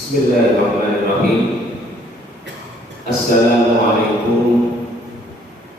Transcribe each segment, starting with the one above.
Bismillahirrahmanirrahim. Assalamualaikum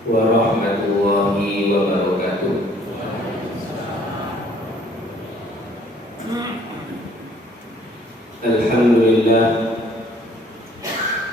warahmatullahi wabarakatuh. Alhamdulillah,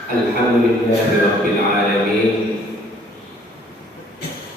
alhamdulillahi rabbil alamin.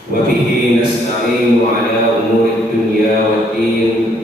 Wa bihi nasta'inu ala umuri dunya waddin.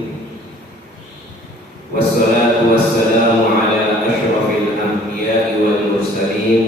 Wassalatu wassalamu ala asyrafil anbiya'i wal mursalin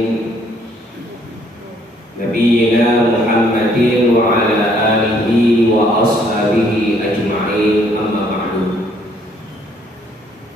Nabiyyina Muhammadin wa ala alihi wa ashabihi ajma'in, amma ba'du.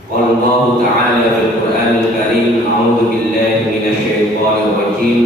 Qala Allah ta'ala fil Qur'anil Karim, a'udzu billahi minasy syaithanir rajim.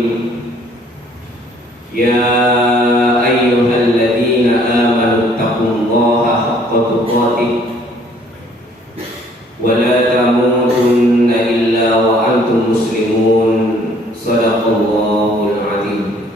Ya ayyuhalladzina amanu taqullaha haqqa tuqatih wa la tamutunna illa wa antum muslimun. Shadaqallahul azim.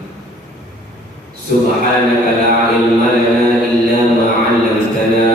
Subhanaka la ilma lana illa ma 'allamtana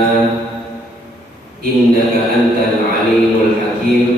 innaka antal alimul hakim.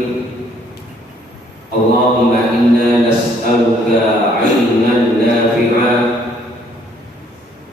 Allahumma inna nas'aluka 'ilman nafi'an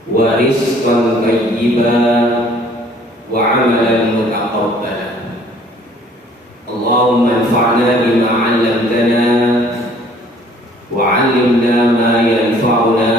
wa rizqan thayyiban wa 'amalan mutaqabbalan. Allahumma anfa'na bima 'allamtana wa 'allimna ma yanfa'una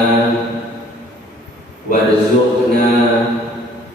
warzuqna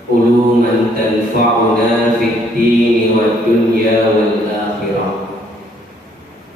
uluman tanfa'una fid din wad dunya wal akhirah.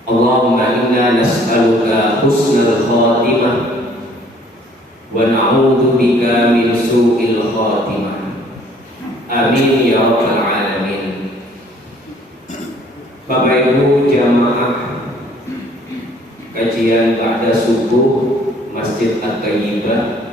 Allahumma inna nas'aluka husnal khatimah wa na'udzu bika min su'il khatimah. Amin ya rabbal alamin. Bapak Ibu jamaah kajian ba'da subuh Masjid At-Thayyibah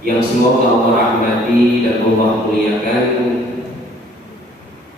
yang semoga Allah rahmati dan Allah muliakan,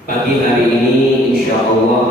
pagi hari ini insyaallah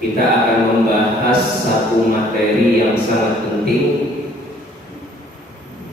kita akan membahas satu materi yang sangat penting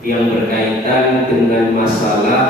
yang berkaitan dengan masalah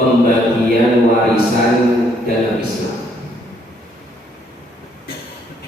pembagian warisan dalam Islam.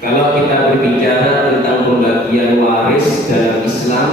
Kalau kita berbicara tentang pembagian waris dalam Islam,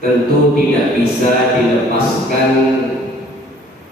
tentu tidak bisa dilepaskan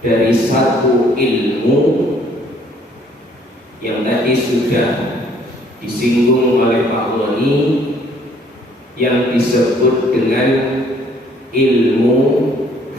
dari satu ilmu yang tadi sudah disinggung oleh Pak Loni, yang disebut dengan ilmu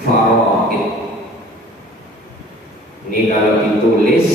faraid. Ini kalau ditulis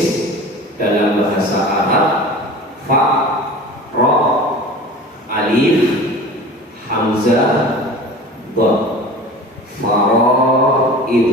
dalam bahasa Arab, fa, ra, alif, hamzah, dha, faraid.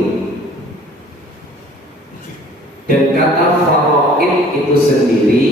Dan kata faraid itu sendiri,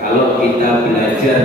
kalau kita belajar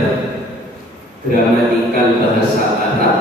gramatikal bahasa Arab,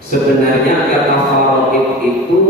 sebenarnya kata faraid itu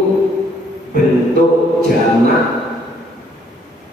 bentuk jamak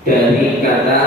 dari kata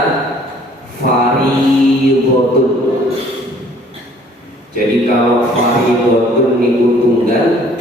fariidhatun. Jadi kalau fariidhatun niku tunggal,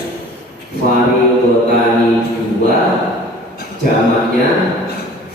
fariidhatani dua, jamaknya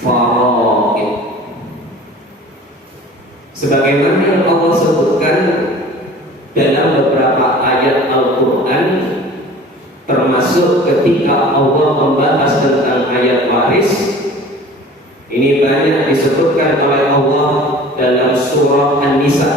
faraid. Sebagaimana yang Allah sebutkan dalam beberapa ayat Al-Quran, termasuk ketika Allah membahas tentang ayat waris. Ini banyak disebutkan oleh Allah dalam surah An-Nisa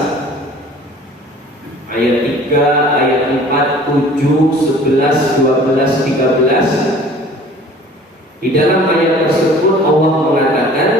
ayat 3, ayat 4, 7, 11, 12, 13. Di dalam ayat tersebut Allah mengatakan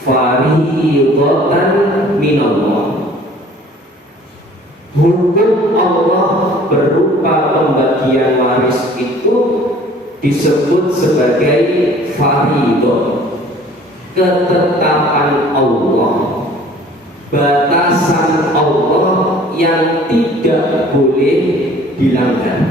fariidatan minallah. Hukum Allah berupa pembagian waris itu disebut sebagai fariidah, ketetapan Allah, batasan Allah yang tidak boleh dilanggar.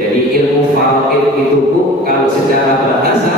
Jadi ilmu faraid itu kalau secara bahasa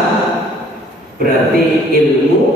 berarti ilmu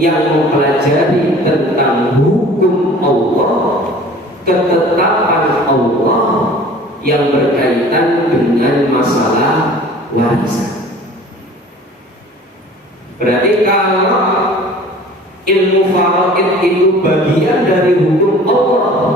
yang mempelajari tentang hukum Allah, ketetapan Allah yang berkaitan dengan masalah warisan. Berarti kalau ilmu faraid itu bagian dari hukum Allah,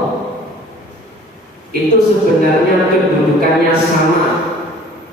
itu sebenarnya kedudukannya sama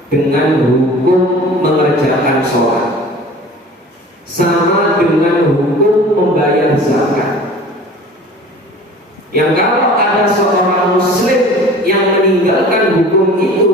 dengan hukum mengerjakan sholat, sama dengan hukum membayar zakat. Yang kalau ada seorang muslim yang meninggalkan hukum itu,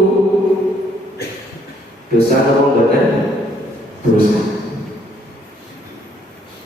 dosa atau bukan? Dosa.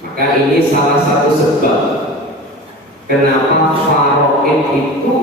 Maka ini salah satu sebab kenapa faraid itu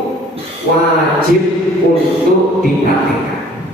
wajib untuk dipraktikkan.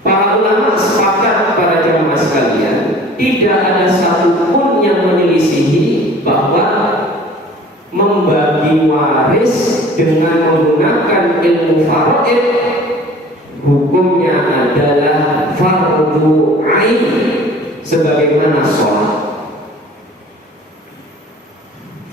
Para ulama sepakat, para jamaah sekalian, tidak ada satupun yang menyelisihi bahwa membagi waris dengan menggunakan ilmu faraid hukumnya adalah fardhu ain sebagaimana sholat.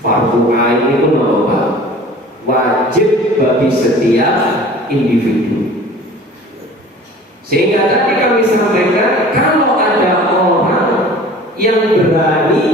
Fardhu ain itu apa? Wajib bagi setiap individu. Sehingga tadi kami sampaikan, kalau ada orang yang berani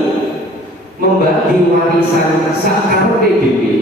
membagi warisan sakarepe dhewe,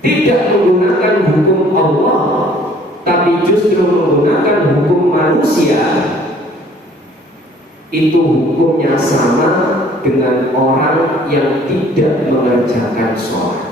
tidak menggunakan hukum Allah, tapi justru menggunakan hukum manusia, itu hukumnya sama dengan orang yang tidak mengerjakan sholat.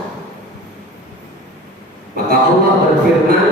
Maka Allah berfirman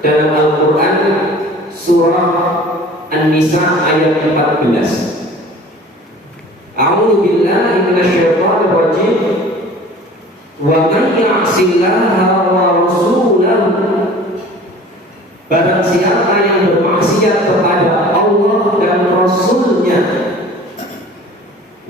dalam Al-Quran surah An-Nisa ayat 14, A'udzu billahi minasyaitonir rajim, wa man ya'sillaha wa rasulahu, barang siapa yang bermaksiat kepada Allah dan Rasulnya,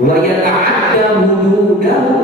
wa yata'adda hududahu,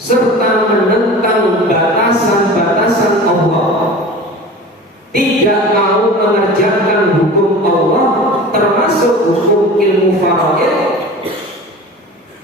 serta menentang batasan-batasan Allah, tidak mau mengerjakan hukum Allah termasuk hukum ilmu faraid,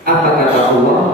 apa kata Allah?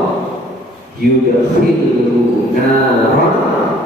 Yudkhilhu naran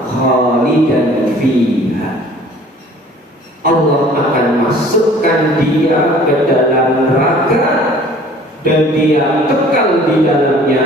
khalidan fiha, Allah akan masukkan dia ke dalam neraka dan dia kekal di dalamnya,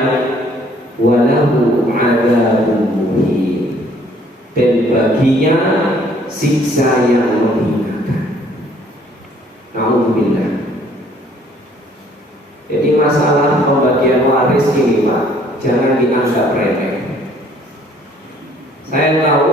walahu adzabun muhin, dan baginya siksa yang menghinakan. Alhamdulillah. Jadi masalah pembagian waris ini Pak, jangan dianggap remeh. Saya tahu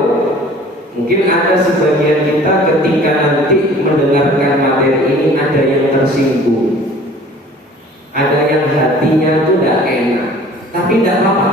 mungkin ada sebagian kita ketika nanti mendengarkan materi ini ada yang tersinggung, ada yang hatinya itu tidak enak. Tapi tidak apa-apa.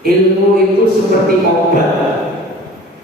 Ilmu itu seperti obat.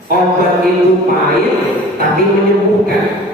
Obat itu pahit tapi menyembuhkan.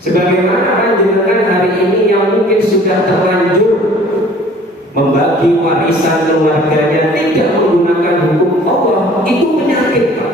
Sebagaimana panjenengan hari ini yang mungkin sudah terlanjur membagi warisan keluarganya tidak menggunakan hukum Allah, itu penyakit Pak.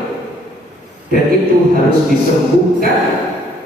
Dan itu harus disembuhkan.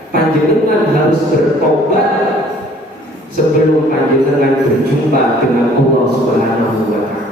Panjenengan harus bertobat sebelum panjenengan berjumpa dengan Allah Subhanahu wa Ta'ala.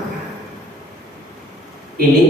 Ini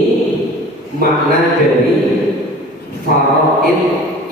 makna dari faraid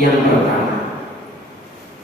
yang pertama.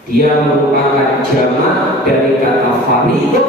Dia merupakan jamak dari kata faridah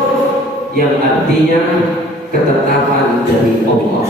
yang artinya ketetapan dari Allah.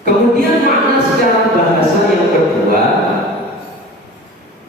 Kemudian makna secara bahasa yang kedua,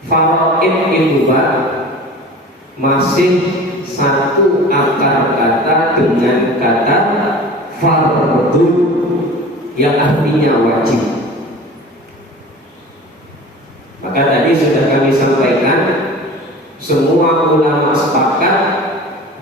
faraid itu Pak, masih satu akar kata dengan kata fardhu yang artinya wajib. Maka tadi sudah kami sampaikan, semua ulama sepakat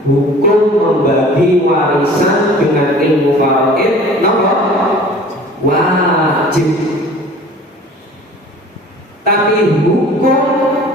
hukum membagi warisan dengan ilmu faraid wajib. Tapi hukum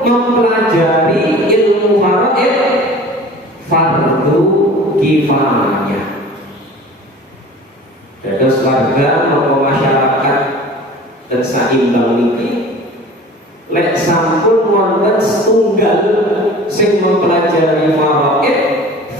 mempelajari ilmu faraid fardhu kifayah. Dados warga maupun masyarakat dan saimbang niki, lek sampun wonten setunggal sing mempelajari faraid,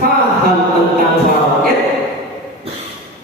faham tentang faraid,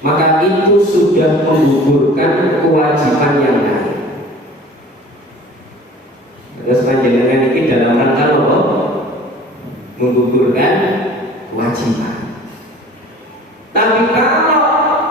maka itu sudah menggugurkan kewajiban yang lain. menggugurkan kewajiban. Tapi kalau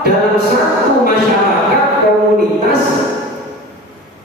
dalam satu masyarakat, komunitas,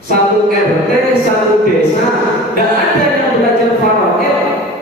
satu RT, satu desa, tidak ada yang belajar faraid,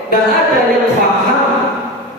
tidak ada yang faham,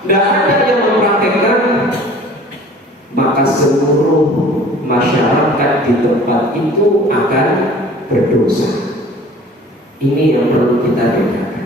tidak ada yang mempraktekkan, maka seluruh masyarakat di tempat itu akan berdosa. Ini yang perlu kita bedakan.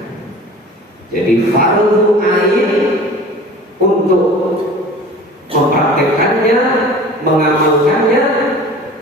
Jadi fardu ain untuk mempraktekannya, mengamalkannya,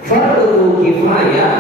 fardu kifayah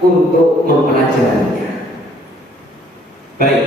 untuk mempelajarinya. Baik,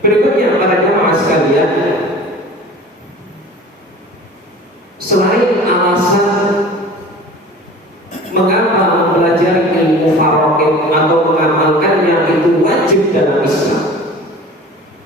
berikutnya para jemaah sekalian, selain alasan mengapa mempelajari ilmu faraid atau mengamalkannya itu wajib dalam Islam,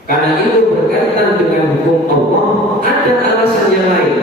karena itu berkaitan dengan hukum Allah, ada alasan yang lain.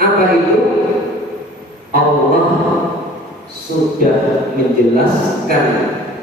Apa itu? Allah sudah menjelaskan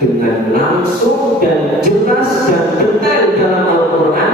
dengan langsung dan jelas dan detail dalam Al-Quran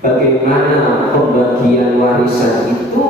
bagaimana pembagian warisan itu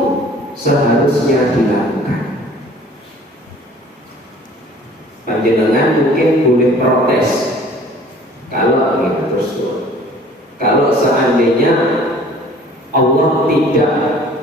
seharusnya dilakukan. Panjenengan mungkin boleh protes kalau gitu terus. Kalau seandainya Allah tidak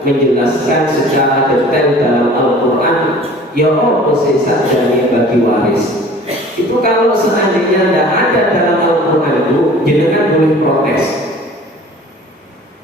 menjelaskan secara detail dalam Al-Quran, ya Allah sesajanya bagi waris. Itu kalau seandainya tidak ada dalam Al-Quran itu, jenengan boleh protes.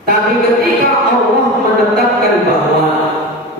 Tapi ketika Allah menetapkan bahwa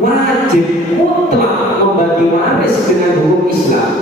wajib mutlak membagi waris dengan hukum Islam,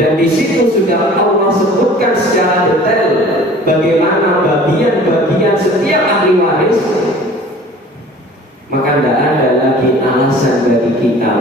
dan di situ sudah Allah sebutkan secara detail bagaimana bagian-bagian setiap ahli waris, maka tidak ada lagi alasan bagi kita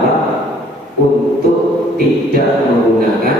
untuk tidak menggunakan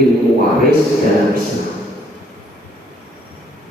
ilmu waris dalam Islam.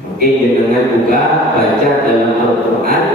Mungkin dengan juga baca dalam Al-Quran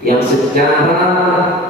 yang secara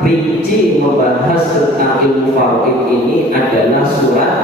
rinci membahas tentang ilmu faraid ini adalah surat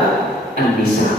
An-Nisa.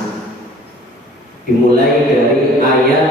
Dimulai dari ayat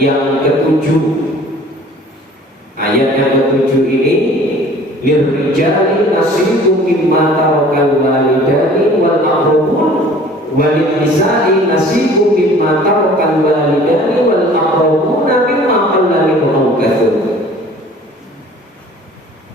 yang ke-7. Ayat yang ke-7 ini, lirrijali nasibum mimma tarakal walidani wal aqrabun walin nisa'i nasibum mimma tarakal walidani wal aqrabuna mimma qalla minhu aw katsur.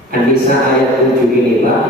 An-Nisa ayat 7 ini Pak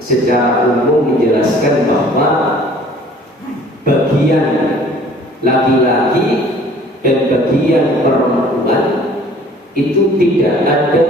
secara umum menjelaskan bahwa bagian laki-laki dan bagian perempuan itu tidak ada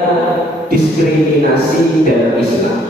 diskriminasi dalam Islam.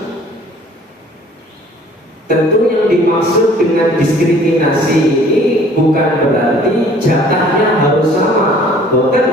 Tentu yang dimaksud dengan diskriminasi ini bukan berarti jatahnya harus sama, bukan.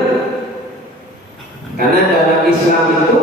Karena dalam Islam itu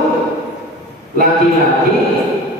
laki-laki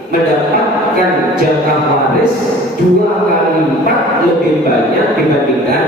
mendapatkan jatah waris 2 kali lipat lebih banyak dibandingkan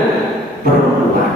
perempuan.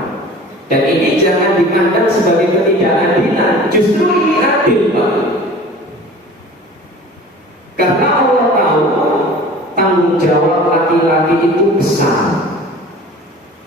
Dan ini jangan dipandang sebagai ketidakadilan, justru ini adil Pak. Karena Allah tahu tanggung jawab laki-laki itu besar,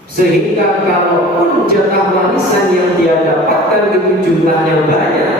sehingga kalaupun jatah warisan yang dia dapatkan itu jumlahnya banyak,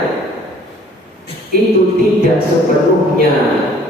itu tidak sepenuhnya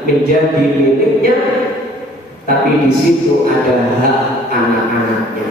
menjadi miliknya, tapi di situ ada hak anak-anaknya,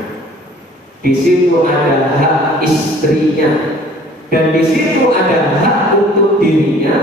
di situ ada hak istrinya, dan di situ ada hak untuk dirinya,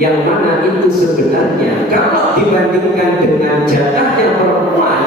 yang mana itu sebenarnya kalau dibandingkan dengan jatahnya perempuan,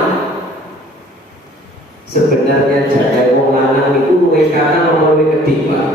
sebenarnya jatah wong lanang itu luwih kathah luwih kedhi Pak.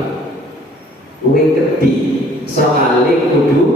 Luwih kedhi soalnya kudu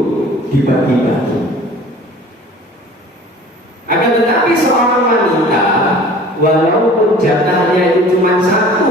dibagi-bagi. Akan tetapi seorang wanita walaupun jatahnya itu cuma 1,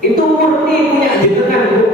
itu murni punya jenengan Bu.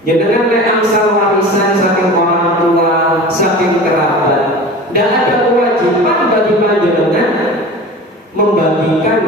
Jenengan nek angsal warisan saking orang tua, saking kerabat, tidak ada kewajiban bagi panjenengan membagikan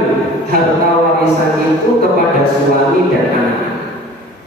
harta warisan itu kepada suami dan anak.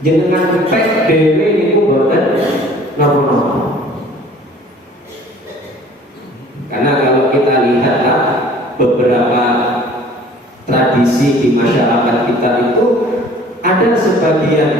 Jenengan pek dhewe niku boten napa-napa. Karena kalau kita lihat beberapa tradisi di masyarakat kita sebagian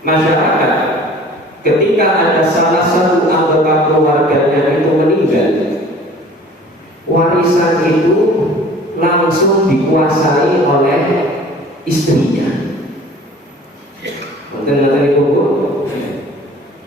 masyarakat ketika ada salah satu anggota keluarganya itu meninggal, warisan itu langsung dikuasai oleh istrinya. Ngerti ibu?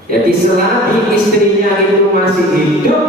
Jadi selagi istrinya itu masih hidup,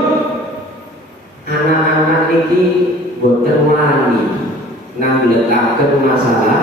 anak-anak ini boten wani ngambiletaken masalah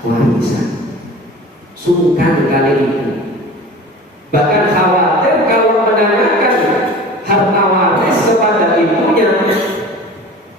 warisan. Sungkan kali itu. Bahkan khawatir kalau menanyakan harta waris kepada ibunya,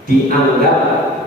dianggap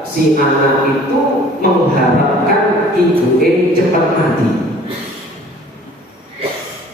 si anak itu mengharapkan ibunya cepat mati.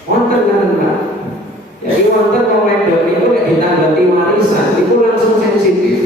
Wonten kan? Jadi wonten wong wedok itu nek ditanggapi warisan itu langsung sensitif.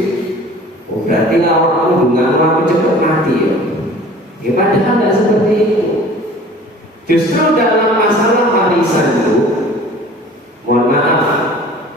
Oh, berarti awakmu bunga aku cepat mati ya. Ya padahal tidak seperti itu. Justru dalam masalah warisan itu, mohon maaf,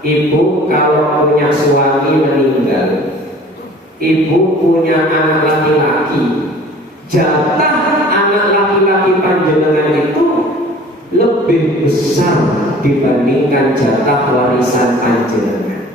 ibu kalau punya suami meninggal, ibu punya anak laki-laki, jatah anak laki-laki panjenengan itu lebih besar dibandingkan jatah warisan panjenengan.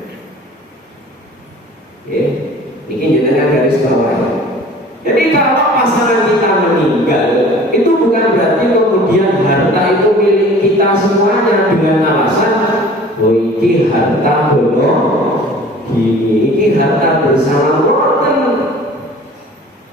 Ini jenengan garis bawah. Jadi kalau pasangan kita meninggal, itu bukan berarti kemudian harta itu milik kita semuanya dengan alasan oh ini harta belum ini harta bersama morten.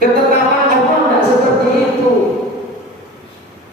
Ketetapan Allah tidak seperti itu.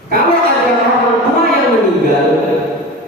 Kalau ada orang tua yang meninggal,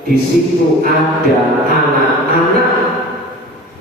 di situ ada anak-anak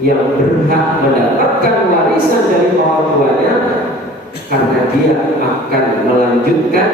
yang berhak mendapatkan warisan dari orang tuanya karena dia akan melanjutkan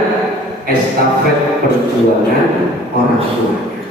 estafet perjuangan orang tuanya.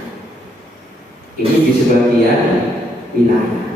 Ini di sebagian wilayah.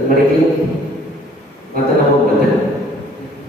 Mereka ini kata nama betul,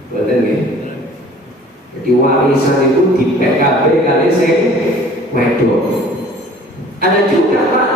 betul ya. Jadi warisan itu di PKB kali sing wedok. Ada juga Pak,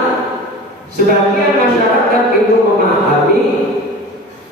sebagian masyarakat itu memahami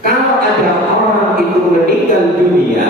kalau ada orang itu meninggal dunia,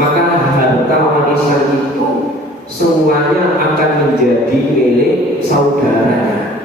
maka harta warisan itu semuanya akan menjadi milik saudaranya.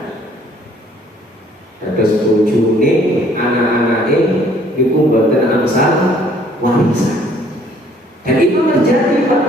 Ada sebujune anak-anaknya itu mboten angsal warisan. Dan itu terjadi Pak.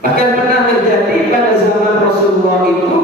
Bahkan pernah terjadi pada zaman Rasulullah itu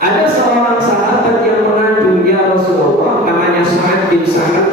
ada seorang sahabat yang mengadu, ya Rasulullah, namanya Sa'ad bin Sa'ad,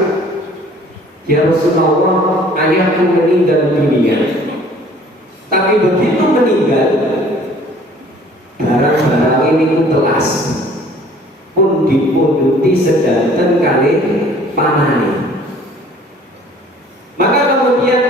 ya Rasulullah, ayahku meninggal dunia. Tapi begitu meninggal, barang-barang ini pun telas, pun dipunduti sedanten kali panani. Maka kemudian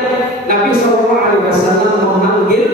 Nabi SAW memanggil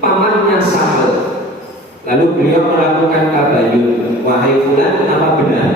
pamannya Sa'ad. Lalu beliau melakukan tabayun, wahai fulan, apa benar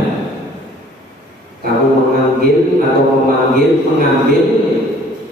kamu mengambil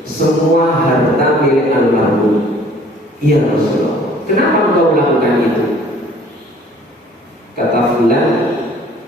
semua harta milik almarhum? Iya Rasulullah. Kenapa engkau melakukan itu? Kata fulan,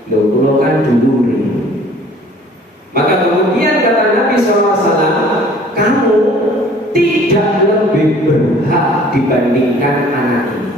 lo kan dulu. Maka kemudian kata Nabi SAW, kamu tidak lebih berhak dibandingkan anak ini.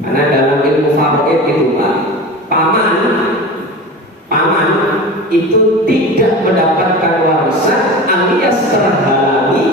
Karena dalam ilmu faraid itu Pak, paman itu tidak mendapatkan warisan alias terhalangi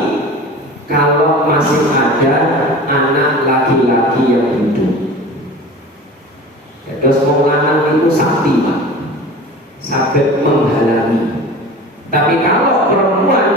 kalau masih ada anak laki-laki yang hidup. Terus wong lanang itu sakti Pak, saged menghalangi. Tapi kalau perempuan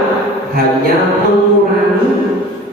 hanya mengurangi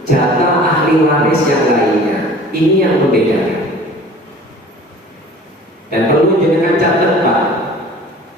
jatah ahli waris yang lainnya. Ini yang membedakan. Dan perlu jenengan catat Pak,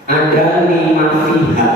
ada 5 pihak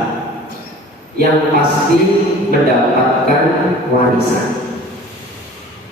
yang pasti mendapatkan warisan.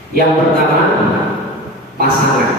Yang pertama, pasangan.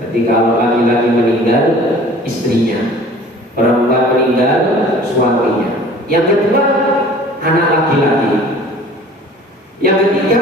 Jadi kalau laki-laki meninggal, istrinya. Perempuan meninggal, suaminya. Yang kedua, anak laki-laki. Yang ketiga,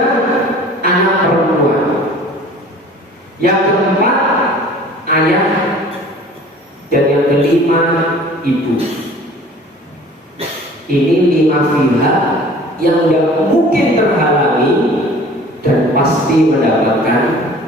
anak perempuan. Yang keempat, ayah. Dan yang kelima, ibu. Ini 5 pihak yang tidak mungkin terhalangi dan pasti mendapatkan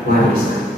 warisan.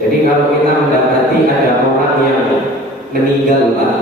Jadi kalau kita mendapati ada orang yang meninggal Pak,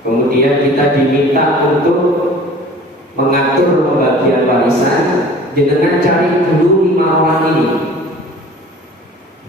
kemudian kita diminta untuk mengatur pembagian warisan, jenengan cari dulu 5 orang ini.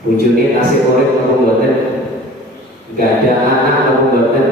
Bojone tasih urip apa mboten? Enggak ada anak apa mboten?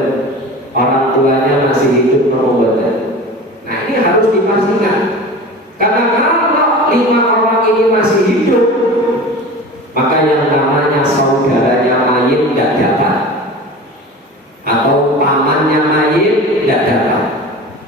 Orang tuanya masih hidup apa mboten? Nah, ini harus dipastikan. Karena kalau 5 orang ini masih hidup, maka yang namanya saudaranya mayit tidak dapat, atau pamannya mayit tidak dapat,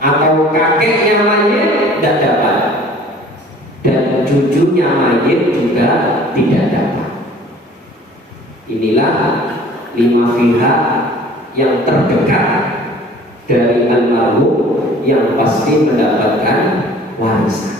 atau kakeknya mayit tidak dapat, dan cucunya mayit juga tidak dapat. Inilah 5 pihak yang terdekat dari almarhum yang pasti mendapatkan warisan.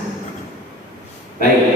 Baik.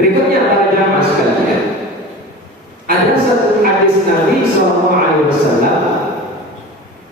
Berikutnya para jamaah sekalian, ada satu hadis Nabi SAW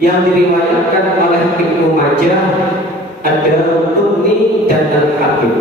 yang diriwayatkan oleh Ibnu Majah, Ad-Darqutni dan Al-Hakim.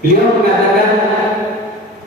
Beliau mengatakan,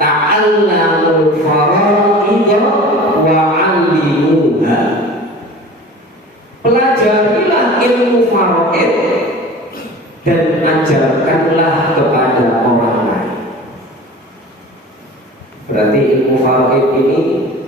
ta'allamul fara'idha wa 'allimuha. Pelajarilah ilmu faraid dan ajarkanlah kepada orang lain. Berarti ilmu faraid ini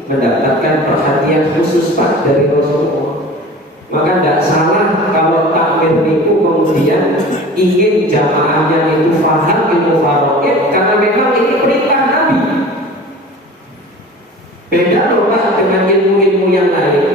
mendapatkan perhatian khusus Pak dari Rasulullah. Maka tidak salah kalau takmir itu kemudian ingin jamaahnya itu faham ilmu faraid, karena memang ini perintah Nabi. Beda loh Pak dengan ilmu-ilmu yang lain.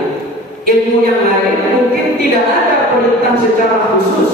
Ilmu yang lain mungkin tidak ada perintah secara khusus,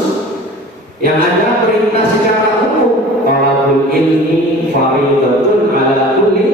yang ada perintah secara umum. Talabul ilmi faridatun ala kulli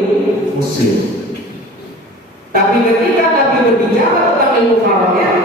muslim. Tapi ketika Nabi berbicara tentang ilmu faraid,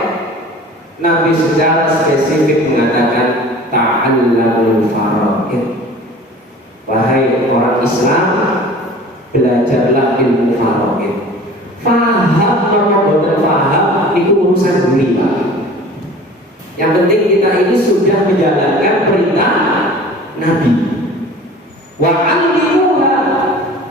Nabi secara spesifik mengatakan ta'allamul faraid. Wahai orang Islam, belajarlah ilmu faraid. Faham atau boten faham itu urusan beliau. Yang penting kita ini sudah menjalankan perintah Nabi. Wa 'allimuha.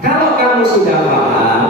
Kalau kamu sudah paham,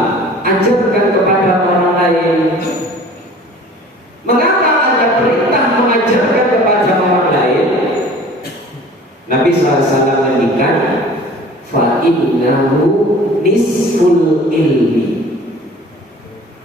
ajarkan kepada orang lain. Mengapa ada perintah mengajarkan kepada orang lain? Nabi SAW mendikan, fa innahu nisful ilmi.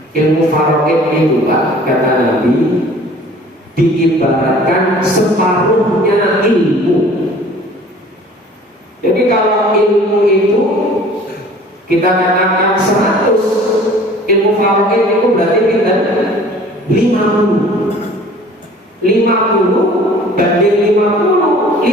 Ilmu faraid itu Pak, kata Nabi, diibaratkan separuhnya ilmu. Jadi kalau ilmu itu kita katakan 100, ilmu faraid itu berarti kita 50 banding 50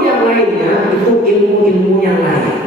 yang lainnya itu ilmu-ilmu yang lain.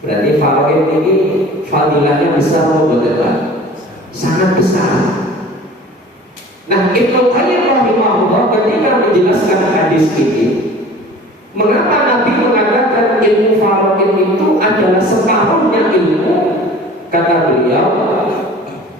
Berarti faraid ini fadilahnya besar atau tidak? Sangat besar. Nah, Ibnu Qayyim rahimahullah ketika menjelaskan hadis ini, mengapa Nabi mengatakan ilmu faraid itu adalah separuhnya ilmu? Kata beliau,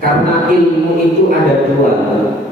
karena ilmu itu ada 2.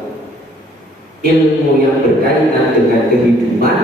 Ilmu yang berkaitan dengan kehidupan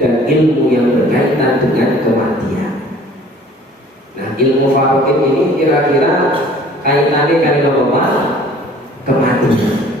dan ilmu yang berkaitan dengan kematian. Nah, ilmu faraid ini kira-kira kaitannya dengan apa? Kematian.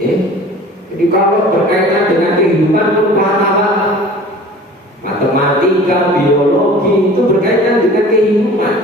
Jadi kalau berkaitan dengan kehidupan itu apa? Matematika, biologi itu berkaitan dengan kehidupan.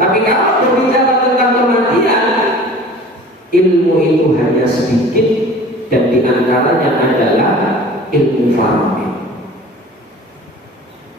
Tapi kalau berbicara tentang kematian, ilmu itu hanya sedikit, dan diantaranya adalah ilmu faraid.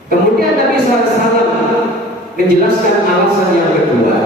Kemudian Nabi SAW menjelaskan alasan yang kedua,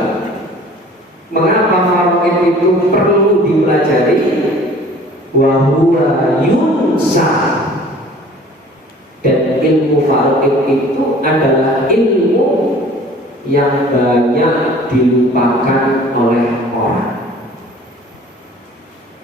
mengapa faraid itu perlu dipelajari. Wa huwa yunsa, dan ilmu faraid itu adalah ilmu yang banyak dilupakan oleh orang.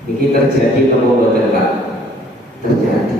Ini terjadi atau tidak? Terjadi.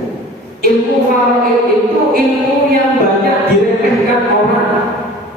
Ilmu faraid itu ilmu yang banyak diremehkan orang,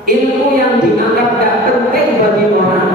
ilmu yang dianggap tidak penting bagi orang.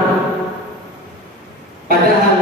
Padahal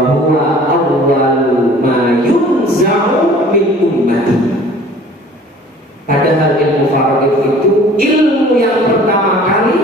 wa huwa awwalu ma yunza'u min ummati. Padahal ilmu faraid itu ilmu yang pertama kali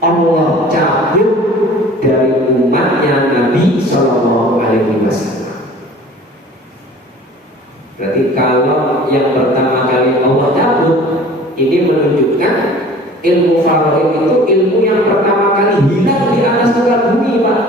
Allah cabut dari umatnya Nabi Shallallahu Alaihi Wasallam. Berarti kalau yang pertama kali Allah cabut, ini menunjukkan ilmu faraid itu ilmu yang pertama kali hilang di atas muka bumi, Pak.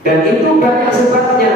Dan itu banyak sebabnya.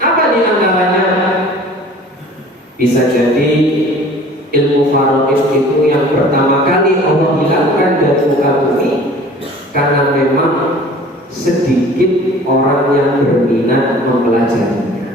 Apa di antaranya? Bisa jadi ilmu faraid itu yang pertama kali Allah hilangkan dari muka bumi karena memang sedikit orang yang berminat mempelajarinya,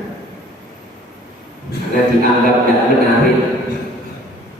karena dianggap tidak menarik.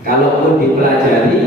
Kalaupun dipelajari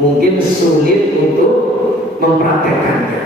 mungkin sulit untuk mempraktekkannya.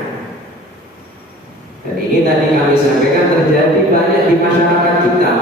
Dan ini tadi kami sampaikan terjadi banyak di masyarakat kita.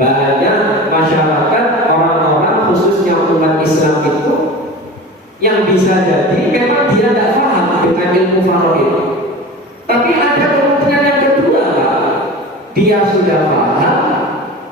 Banyak masyarakat, orang-orang khususnya umat Islam itu yang bisa jadi memang dia tidak paham dengan ilmu faraid. Tapi ada kemungkinan yang kedua, dia sudah paham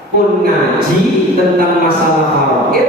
pun ngaji tentang masalah faraid,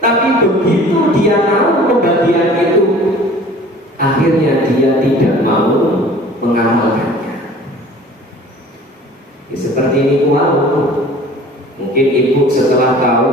tapi begitu dia tahu pembagian itu, akhirnya dia tidak mau mengamalkannya. Ya, seperti ini mungkin ibu setelah tahu,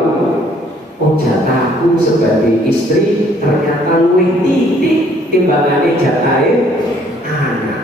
oh jatahku sebagai istri ternyata luwih titik timbangannya jatahnya anak.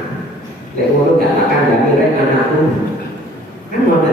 Lek ngono gak akan kandhani anakku. Kan ngono.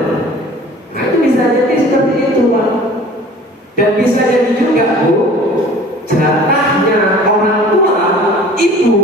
Nah itu bisa jadi seperti itu, Pak. Dan bisa jadi juga, Bu, jatahnya orang tua ibu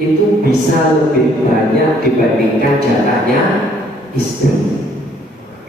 itu bisa lebih banyak dibandingkan jatahnya istri.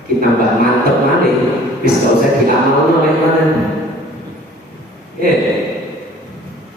Kita tambah mantep mana, bisa usah diamal oleh mana.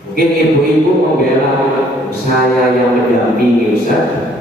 Mungkin ibu-ibu membela saya yang mendampingi Ustaz,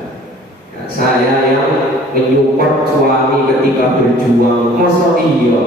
saya yang menyupport suami ketika berjuang. Masa iya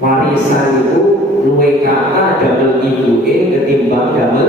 warisan itu luwe kata damel ibu ketimbang damel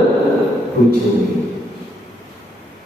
bojo.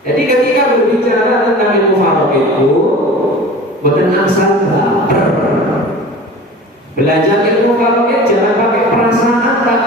Jadi ketika berbicara tentang ilmu faraid itu bukan asal baper. Belajar ilmu faraid jangan pakai perasaan, Pak.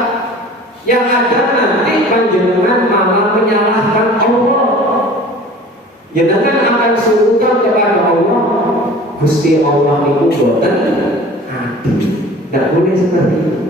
Yang ada nanti panjenengan malah menyalahkan Allah. Jenengan akan suruhkan kepada Allah, Gusti Allah itu boten adil. Tidak boleh seperti itu.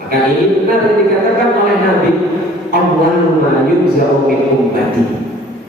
Maka ini benar yang dikatakan oleh Nabi, Allahumma yunza'u min ummati.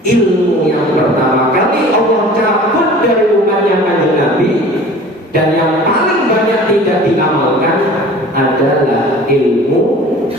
Ilmu yang pertama kali Allah cabut dari umatnya kanjeng Nabi, dan yang paling banyak tidak diamalkan adalah ilmu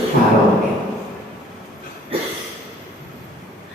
faraid.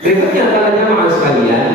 Berikutnya para jamaah sekalian,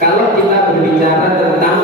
kalau kita berbicara tentang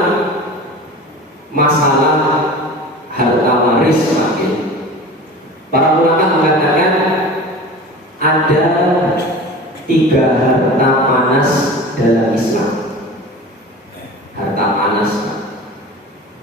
masalah harta waris, para ulama mengatakan ada 3 harta panas dalam Islam. Harta panas,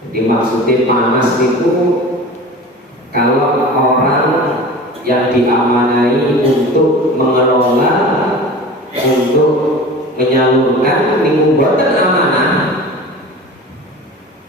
jadi maksudnya panas itu kalau orang yang diamanai untuk mengelola, untuk menyalurkan lingkungan boten amanah,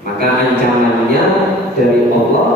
maka ancamannya dari Allah,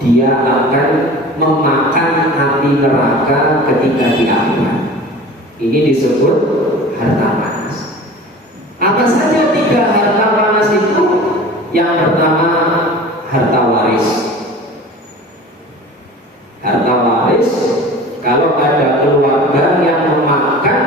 dia akan memakan api neraka ketika di akhirat. Ini disebut harta panas. Apa saja 3 harta panas itu? Yang pertama, harta waris. Harta waris, kalau ada keluarga yang memakan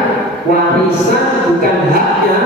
warisan bukan haknya,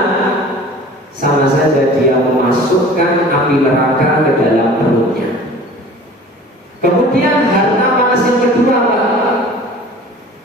sama saja dia memasukkan api neraka ke dalam perutnya. Kemudian harta panas yang kedua, Pak,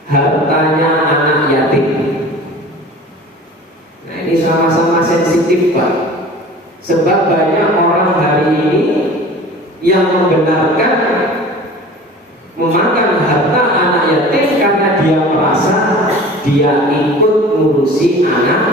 hartanya anak yatim. Nah ini sama-sama sensitif, Pak. Sebab banyak orang hari ini yang membenarkan memakan harta anak yatim karena dia merasa dia ikut ngurusi anak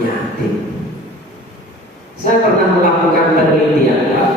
yatim. Saya pernah melakukan penelitian, Pak,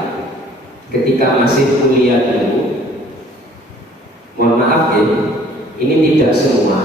ketika masih kuliah dulu. Mohon maaf ya, ini tidak semua.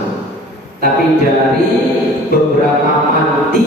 Tapi dari beberapa panti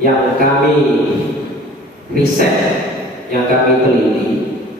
yang kami riset, yang kami teliti,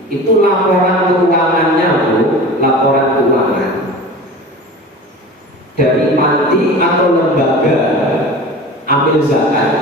itu laporan keuangannya, Bu, laporan keuangan dari panti atau lembaga amil zakat,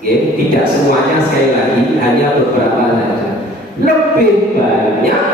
ya, tidak semuanya, sekali lagi hanya beberapa saja, lebih banyak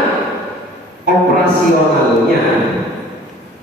operasionalnya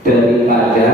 daripada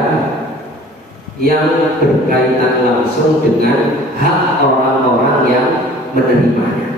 yang berkaitan langsung dengan hak orang-orang yang menerimanya.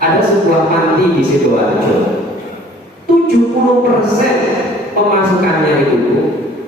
Ada sebuah panti di Sidoarjo, 70% pemasukannya itu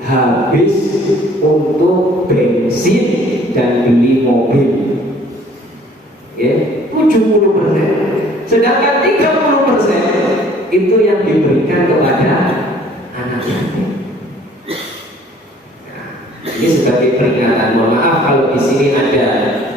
habis untuk bensin dan beli mobil, ya, 70%. Sedangkan 30% itu yang diberikan kepada anak yatim. Ini sebagai peringatan. Mohon maaf kalau di sini ada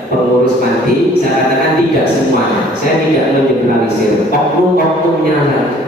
pengurus panti, saya katakan tidak semuanya. Saya tidak mengeneralisir, oknum-oknumnya saja.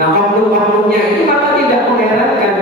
Nah, oknum-oknumnya itu malah tidak mengherankan.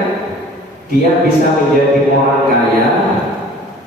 Dia bisa menjadi orang kaya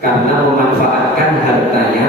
karena memanfaatkan hartanya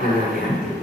anak yatim.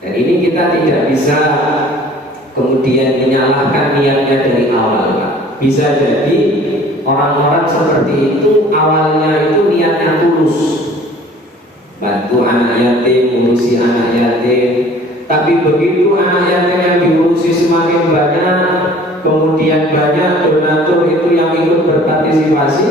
Dan ini kita tidak bisa kemudian menyalahkan niatnya dari awal, Pak. Bisa jadi orang-orang seperti itu awalnya itu niatnya tulus, bantu anak yatim, ngurusi anak yatim. Tapi begitu anak yatim yang diurusi semakin banyak, kemudian banyak donatur itu yang ikut berpartisipasi,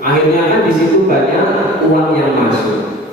akhirnya kan di situ banyak uang yang masuk.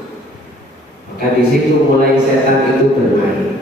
Maka di situ mulai setan itu bermain.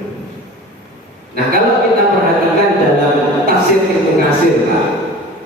Nah, kalau kita perhatikan dalam tafsir Ibnu Katsir, Pak,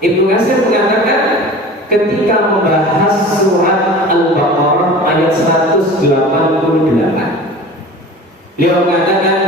Ibnu Katsir mengatakan ketika membahas surat Al-Baqarah ayat 188, beliau mengatakan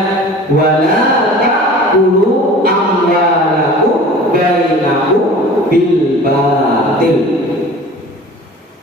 wala ta'kulu amwalakum bainakum bil batil,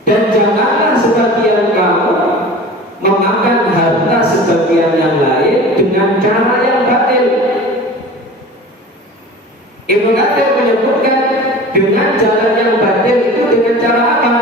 dan janganlah sebagian kamu memakan harta sebagian yang lain dengan cara yang batil. Ibnu Katsir menyebutkan dengan jalan yang batil itu dengan cara apa?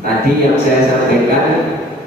Tadi yang saya sampaikan,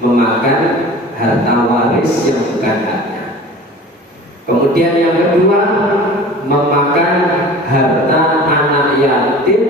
memakan harta waris yang bukan haknya. Kemudian yang kedua, memakan harta anak yatim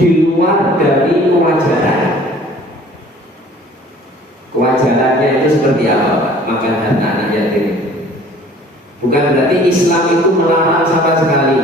di luar dari kewajaran. Kewajarannya itu seperti apa, Pak? Makan harta anak yatim. Bukan berarti Islam itu melarang sama sekali,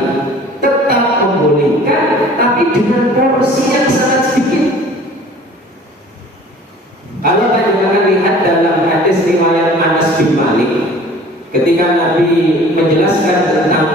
tetap membolehkan, tapi dengan porsi yang sangat sedikit. Kalau panjenengan lihat dalam hadis riwayat Anas bin Malik, ketika Nabi menjelaskan tentang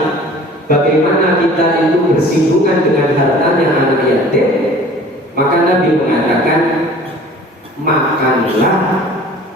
bagaimana kita itu bersinggungan dengan hartanya anak yatim, maka Nabi mengatakan, makanlah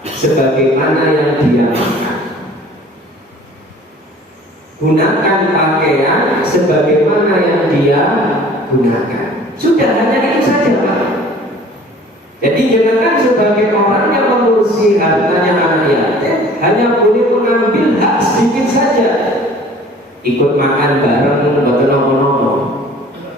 sebagaimana yang dia makan, gunakan pakaian sebagaimana yang dia gunakan. Sudah, hanya itu saja, Pak. Jadi jangankan sebagai orang yang mengurusi hartanya anak yatim hanya boleh mengambil hak sedikit saja, ikut makan bareng, betul-betul.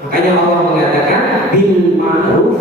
Makanya Allah mengatakan bil ma'ruf,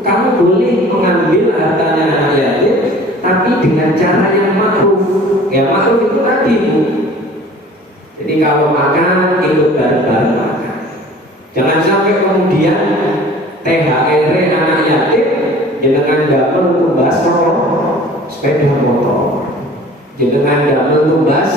kamu boleh mengambil hartanya anak yatim, tapi dengan cara yang ma'ruf. Ya, ma'ruf itu tadi, Bu. Jadi kalau makan, ikut bareng-bareng makan. Jangan sampai kemudian THR anak yatim jenengan damel tumbas sepeda motor, jenengan damel tumbas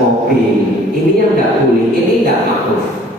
mobil. Ini yang tidak boleh, ini tidak ma'ruf.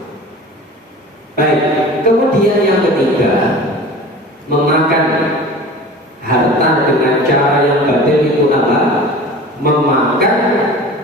Baik, kemudian yang ketiga, memakan harta dengan cara yang batil itu apa? Memakan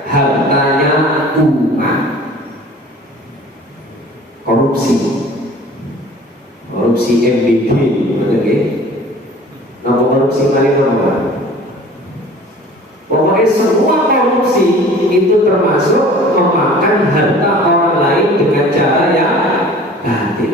hartanya umat. Korupsi MBG, betul ya? Nama korupsi kali apa? Pokoknya semua korupsi itu termasuk memakan harta orang lain dengan cara yang batil.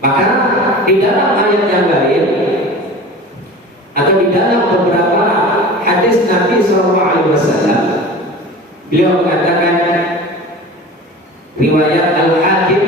Maka di dalam ayat yang lain atau di dalam beberapa hadis Nabi SAW, beliau mengatakan, riwayat Al-Hakim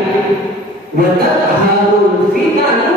wa tadharul fitanu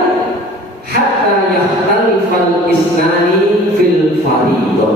hatta yahtalifal isnani fil faridah.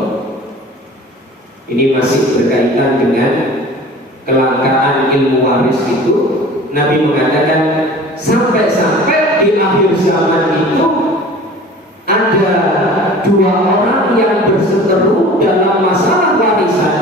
Ini masih berkaitan dengan kelangkaan ilmu waris itu. Nabi mengatakan sampai-sampai di akhir zaman itu ada dua orang yang berseteru dalam masalah warisan,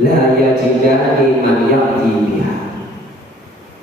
la yajidani man yaqdi biha,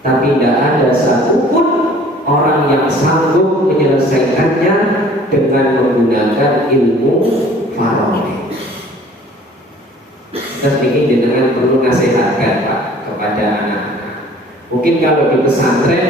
tapi tidak ada satupun orang yang sanggup menyelesaikannya dengan menggunakan ilmu faraid. Terus ini jenengan perlu nasihatkan Pak kepada anak-anak. Mungkin kalau di pesantren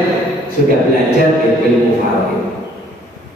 sudah belajar ilmu faraid.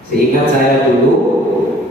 Seingat saya dulu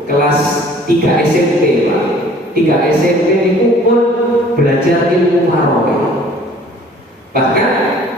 kelas 3 SMP Pak, 3 SMP itu pun belajar ilmu faraid. Bahkan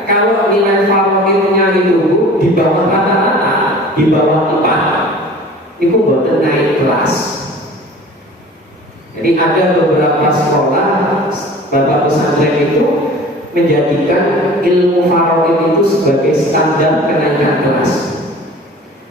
kalau nilai faraidnya itu di bawah rata-rata, di bawah 4, itu bukan naik kelas. Jadi ada beberapa sekolah bapak pesantren itu menjadikan ilmu faraid itu sebagai standar kenaikan kelas.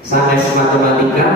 Sanes matematika,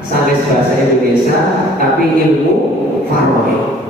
sanes bahasa Indonesia, tapi ilmu faraid.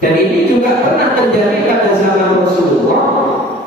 Dan ini juga pernah terjadi pada zaman Rasulullah.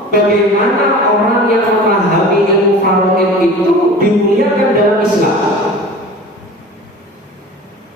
Bagaimana orang yang memahami ilmu faraid itu dimuliakan dalam Islam.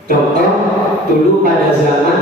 Contoh dulu pada zaman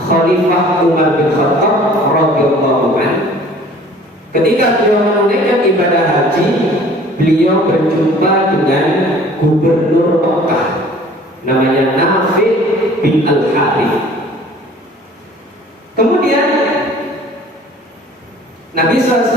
Khalifah Umar bin Khattab radhiyallahu anhu, ketika beliau menunaikan ibadah haji, beliau berjumpa dengan gubernur Mekah namanya Nafi bin Al-Harith. Kemudian Nabi SAW,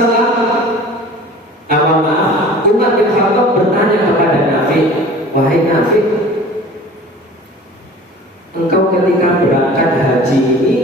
Umar bin Khattab bertanya kepada Nafi, wahai Nafi, engkau ketika berangkat haji ini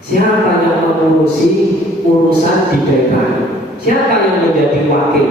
siapa yang mengurusi urusan di daerah? Siapa yang menjadi wakil?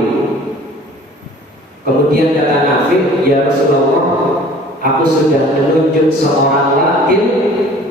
Kemudian kata Nafi, ya Rasulullah, aku sudah menunjuk seorang wakil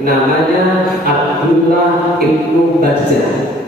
namanya Abdullah ibnu Bazzah.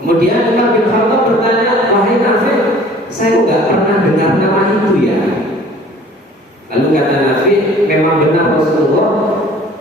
Kemudian Umar bin Khattab bertanya, wahai Nafi, saya nggak pernah dengar nama itu ya. Lalu kata Nafi, memang benar Rasulullah,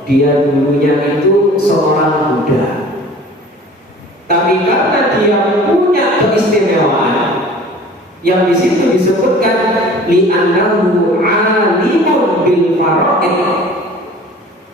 dia dulunya itu seorang budak. Tapi karena dia punya keistimewaan yang di situ disebutkan li'annahu 'alimun bil faraid,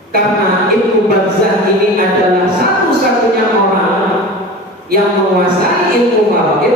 karena Ibnu Bazzah ini adalah satu-satunya orang yang menguasai ilmu faraid,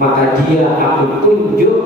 maka dia aku tunjuk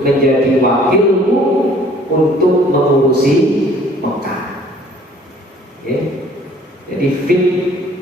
menjadi wakilku untuk mengurusi Mekah. Okay. Jadi fit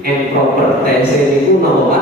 and proper test itu nomor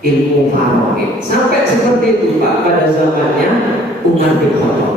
ilmu faraid. Sampai seperti itu Pak pada zamannya Umar bin Khattab.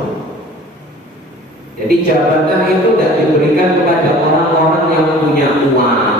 Jadi jabatan itu tidak diberikan kepada orang-orang yang punya uang,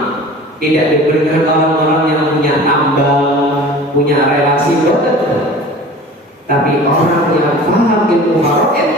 tidak diberikan orang-orang yang punya tambang, punya relasi betul. Tapi orang yang paham ilmu faraid,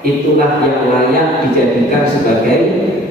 itulah yang layak dijadikan sebagai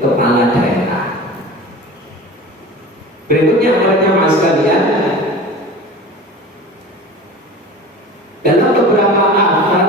kepala daerah. Berikutnya jemaah sekalian, dalam beberapa akhbar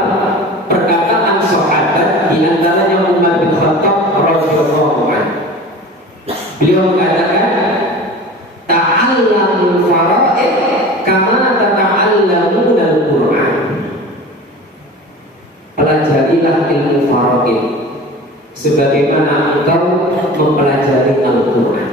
perkataan sahabat, di antaranya Umar bin Khattab radhiyallahu anhu, beliau mengatakan, ta'allamul faraid kama tata'allamuna al-Qur'an. Pelajarilah ilmu faraid sebagaimana engkau mempelajari Al-Quran.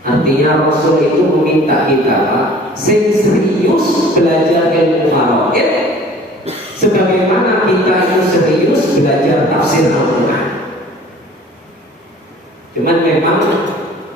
Artinya Rasul itu meminta kita serius belajar ilmu faraid sebagaimana kita itu serius belajar tafsir Al-Quran. Cuman memang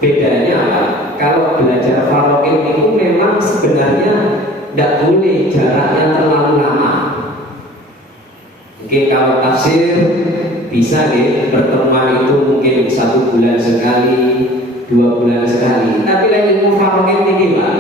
bedanya kalau belajar faraid itu memang sebenarnya tidak boleh jaraknya terlalu lama. Oke, kalau tafsir bisa deh pertemuan itu mungkin 1 bulan sekali, 2 bulan sekali. Tapi ilmu faraid ini Pak,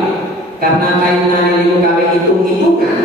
karena kaitan ilmu kami hitung-hitungan,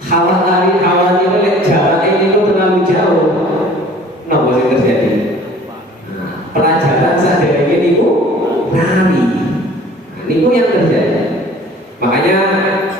khawatir jaraknya itu terlalu jauh. Nah, boleh terjadi. Nah, pelajaran saja ini Bu, nah lari. Nah, ini yang terjadi. Makanya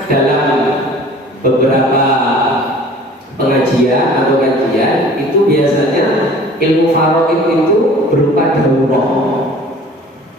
dalam beberapa pengajian atau kajian itu biasanya ilmu faraid itu berupa daurah.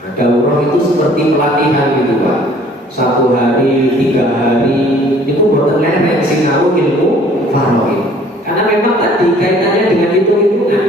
Nah, daurah itu seperti pelatihan gitu Pak. 1 hari, 3 hari itu buat lereng sinau ilmu faraid. Karena memang tadi kaitannya dengan hitung-hitungan.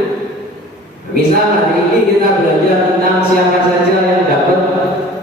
Misal hari ini kita belajar tentang siapa saja yang dapat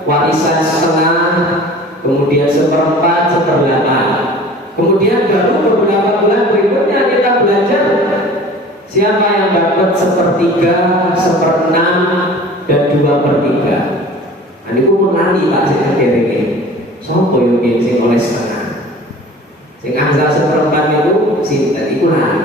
warisan setengah, kemudian 1/4, 1/8. Kemudian baru beberapa bulan berikutnya kita belajar siapa yang dapat 1/3, 1/6, dan 2/3. Nah, ini pun lari Pak sing dereke. Sopo yo sing oleh setengah. Sing angsa 1/4 itu sinten iku lari.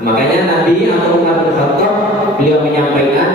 Nah, makanya Nabi atau Umar bin Khattab beliau menyampaikan,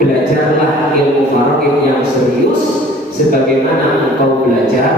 belajarlah ilmu faraid yang serius sebagaimana engkau belajar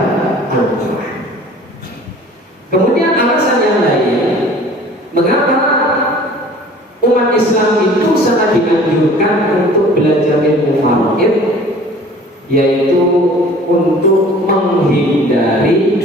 Al-Quran. Kemudian alasan yang lain, mengapa umat Islam itu sangat dianjurkan untuk belajar ilmu faraid, yaitu untuk menghindari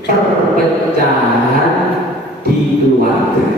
perpecahan di keluarga.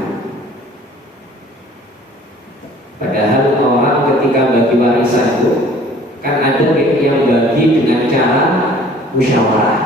Padahal orang ketika bagi warisan itu kan ada yang bagi dengan cara musyawarah,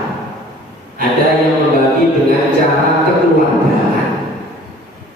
ada yang membagi dengan cara kekeluargaan.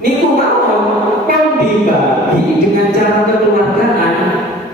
Niku mau kan dibagi dengan cara kekeluargaan,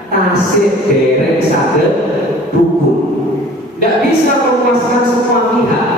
tasik derek saged rukun. Tidak bisa memuaskan semua pihak.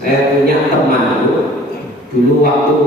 Saya punya teman dulu waktu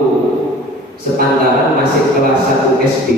sepantaran masih kelas 1 SD,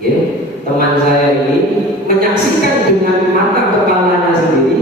ya, teman saya ini menyaksikan dengan mata kepalanya sendiri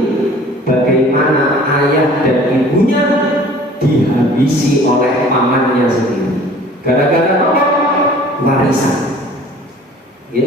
bagaimana ayah dan ibunya dihabisi oleh pamannya sendiri gara-gara apa? Warisan, ya.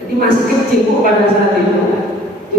Jadi masih kecil pada saat itu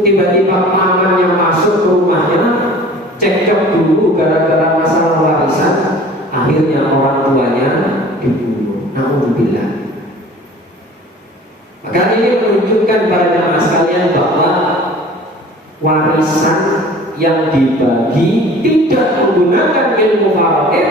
tiba-tiba pamannya masuk ke rumahnya, cekcok dulu gara-gara masalah warisan. Akhirnya orang tuanya dibunuh. Na'udzubillah. Maka ini menunjukkan pada jamaah sekalian bahwa warisan yang dibagi tidak menggunakan ilmu faraid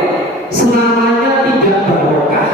selamanya tidak barokah.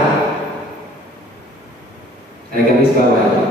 Saya garis bawahi.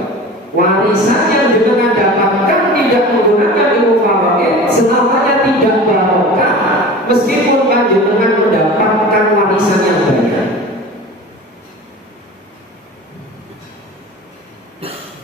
Warisan yang jenengan dapatkan tidak menggunakan ilmu faraid selamanya tidak barokah, meskipun panjenengan mendapatkan warisan yang banyak.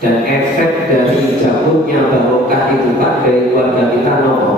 Dan efek dari jauhnya barokah itu Pak dari keluarga kita nopo.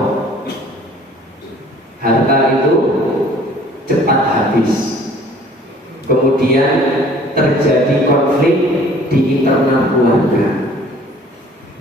Harta itu cepat habis. Kemudian terjadi konflik di internal keluarga.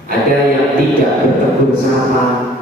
Ada yang tidak bertegur sapa,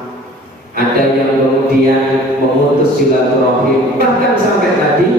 ada yang kemudian memutus silaturahim, bahkan sampai tadi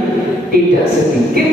tidak sedikit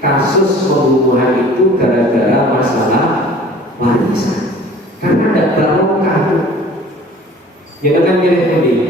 kasus pembunuhan itu gara-gara masalah warisan. Karena ada barokah. Ya dengan pilih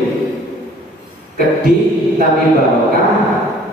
kedih tapi barokah,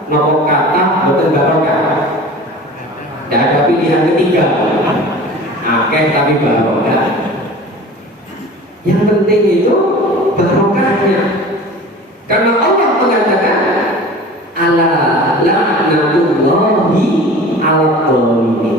nopo kata betul barokah. Tidak ada pilihan ketiga. Akeh tapi barokah. Yang penting itu barokahnya. Karena Allah mengatakan ala la'natullahi 'alal zalimin.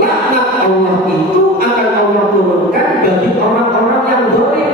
Laknat Allah itu akan Allah turunkan bagi orang-orang yang zalim.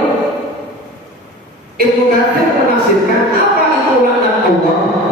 Ibnu Katsir menafsirkan apa itu laknat Allah?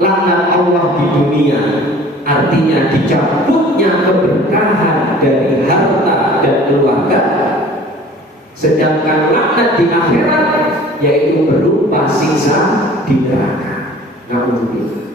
Laknat Allah di dunia artinya dicabutnya keberkahan dari harta dan keluarga. Sedangkan laknat di akhirat yaitu berupa siksa di neraka. Na'udzubillah.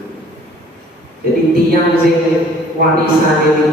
Jadi tiang sing warisan itu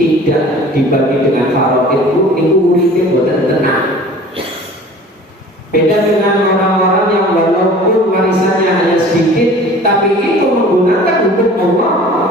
tidak dibagi dengan faraid itu uripe boten tenang. Beda dengan orang-orang yang walaupun warisannya hanya sedikit tapi itu menggunakan hukum Allah,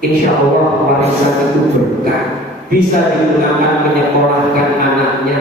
insya Allah warisan itu berkah, bisa digunakan menyekolahkan anaknya,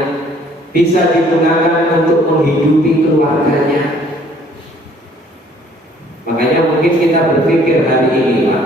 bisa digunakan untuk menghidupi keluarganya. Makanya mungkin kita berpikir hari ini Pak,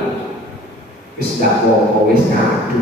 wis gak apa-apa, wis kadu.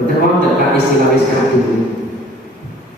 Betul kan istilah kadung.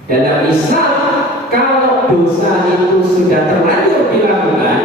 Dalam Islam, kalau dosa itu sudah terlanjur dilakukan,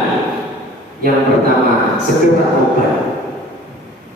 yang pertama segera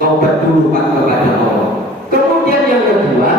tobat dulu Pak kepada Allah. Kemudian yang kedua,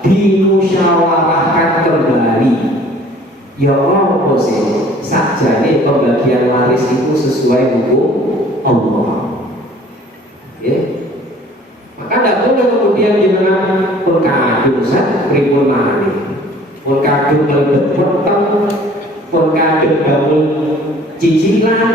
dimusyawarahkan kembali. Ya Allah sih, sakjane pembagian waris itu sesuai hukum Allah. Ya. Maka tidak boleh kemudian jenengan pun kadung pripun mari. Pun kadung melebet potong, pun kadung bangun cicilan.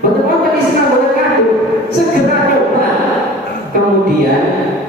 Betul-betul Islam boleh kadung. Segera coba. Kemudian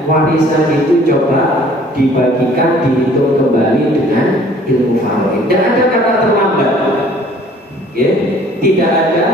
warisan itu coba dibagikan, dihitung kembali dengan ilmu faraid. Tidak ada kata terlambat. Ya, tidak ada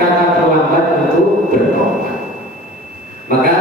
kata terlambat untuk bertobat. Maka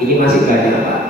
ini masih banyak Pak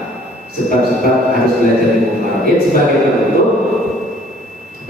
sebab-sebab harus belajar ilmu faraid. Sebagai penutup,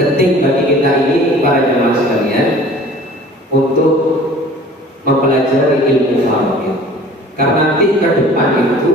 penting bagi kita ini para jemaah sekalian untuk mempelajari ilmu faraid. Karena nanti ke depan itu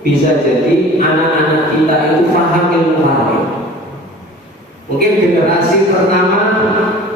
bisa jadi anak-anak kita itu paham ilmu faraid. Mungkin generasi pertama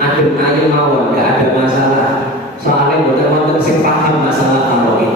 adem ayem mawon, tidak ada masalah. Soalnya betul-betul sing paham masalah faraid.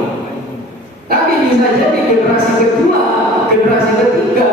Tapi bisa jadi generasi kedua, generasi ketiga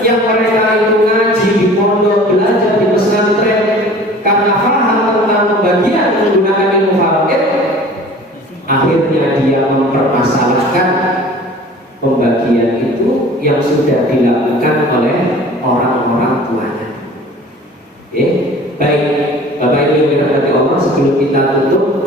yang mereka itu ngaji di pondok, belajar di pesantren, karena paham tentang pembagian menggunakan ilmu faraid, akhirnya dia mempermasalahkan pembagian itu yang sudah dilakukan oleh orang-orang tuanya. Baik, Bapak Ibu yang dirahmati Allah, sebelum kita tutup,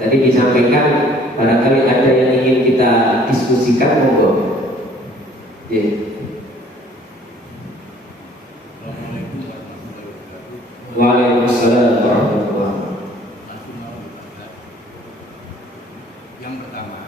tadi disampaikan barangkali ada yang ingin kita diskusikan, monggo. Waalaikumsalam warahmatullahi wabarakatuh. Yang pertama,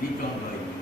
ini contoh ini.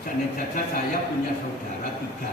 Seandainya saja saya punya saudara 3,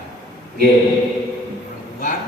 perempuan,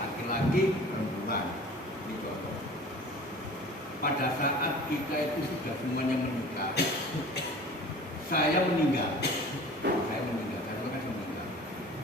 laki-laki, perempuan. Ini contoh. Pada saat kita itu sudah semuanya menikah, saya meninggal,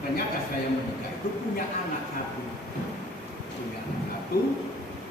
ternyata saya menikah itu punya anak satu,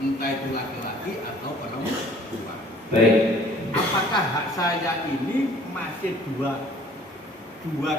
entah itu laki-laki atau perempuan. Baik. Apakah hak saya ini masih dua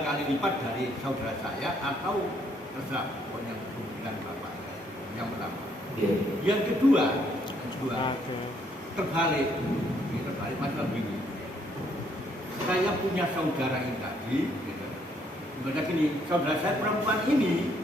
kali lipat dari saudara saya atau terserah pokoknya kemudian bapak saya? Yang pertama. Yang kedua terbalik masalah begini. Saya punya saudara yang tadi, ibaratnya gini, saudara saya perempuan ini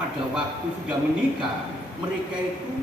pada waktu sudah menikah, mereka itu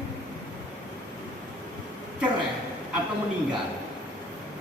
cerai atau meninggal,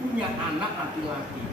punya anak laki-laki.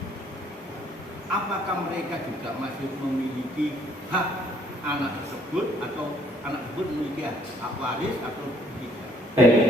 Apakah mereka juga masih memiliki hak anak tersebut atau anak tersebut memiliki hak waris atau tidak? Baik.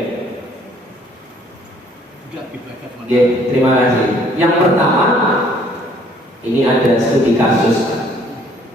Sudah dibaca teman-teman. Ya, terima kasih. Yang pertama, ini ada studi kasus.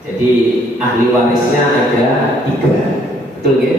Jadi ahli warisnya ada 3, betul ya?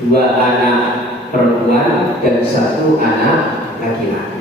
2 anak perempuan dan 1 anak laki-laki.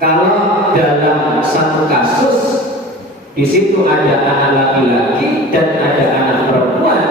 Kalau dalam satu kasus di situ ada anak laki-laki dan ada anak perempuan,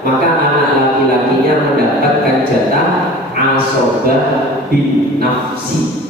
maka anak laki-lakinya mendapatkan jatah asobah bin nafsi.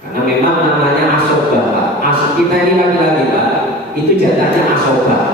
Karena memang namanya asobah Pak. Kita ini laki-laki Pak, itu jatahnya asobah.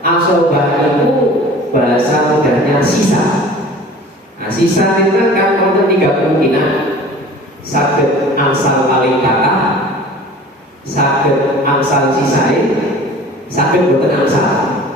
Asobah itu bahasa mudahnya sisa. Nah, sisa itu kan ada 3 kemungkinan. Saged angsal paling kakak, saged angsal sisai, saged boten angsal.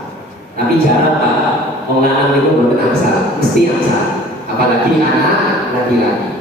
Tapi jarang Pak, orang itu boten angsal, mesti angsal. Apalagi anak laki-laki.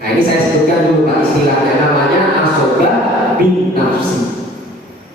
Nah ini saya sebutkan dulu Pak istilahnya, namanya asobah bin nafsi.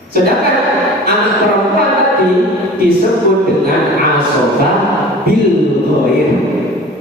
Sedangkan anak perempuan tadi disebut dengan asobah bil ghair.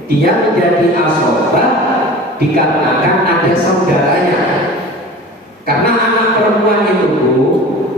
Dia menjadi asobah dikarenakan ada saudaranya. Karena anak perempuan itu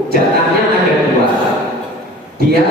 jatahnya ada 2. Dia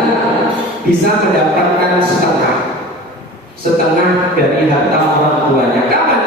bisa mendapatkan setengah dari harta orang tuanya. Kapan?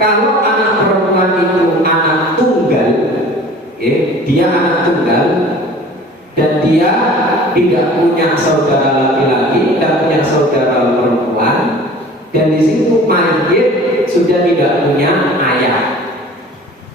Kalau anak perempuan itu anak tunggal, dia anak tunggal dan dia tidak punya saudara laki-laki dan punya saudara perempuan, dan di situ mayit sudah tidak punya ayah.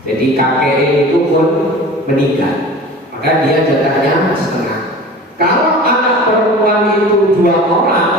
Jadi kakek itu pun meninggal, maka dia jatahnya setengah. Kalau anak perempuan itu 2 orang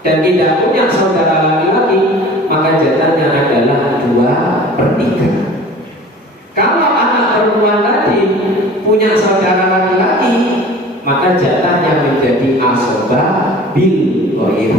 dan tidak punya saudara laki-laki, maka jatahnya adalah 2/3. Kalau anak perempuan tadi punya saudara laki-laki, maka jatahnya menjadi asobah bil ghair.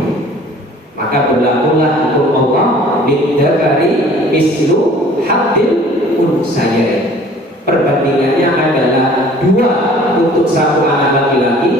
Maka berlakulah hukum Allah lidzakari mislu haddil unsayain. Perbandingannya adalah 2 untuk 1 anak laki-laki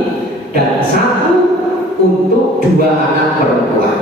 dan 1 untuk 2 anak perempuan.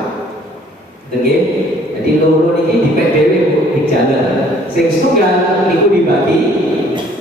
Jadi loro ini dipek dhewe di jalan. Sing setunggal itu dibagi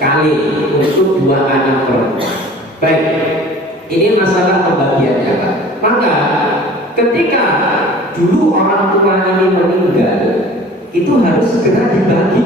kali untuk 2 anak perempuan. Baik, ini masalah pembagiannya, Pak. Maka ketika dulu orang tua ini meninggal, itu harus segera dibagi.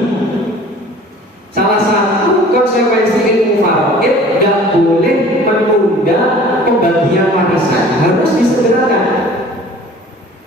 Salah satu konsekuensi ilmu faraid, nggak boleh menunda pembagian warisan, harus disegerakan.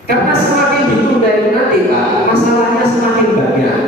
Karena semakin ditunda itu nanti, Pak, masalahnya semakin banyak.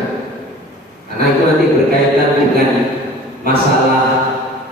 Karena itu nanti berkaitan dengan masalah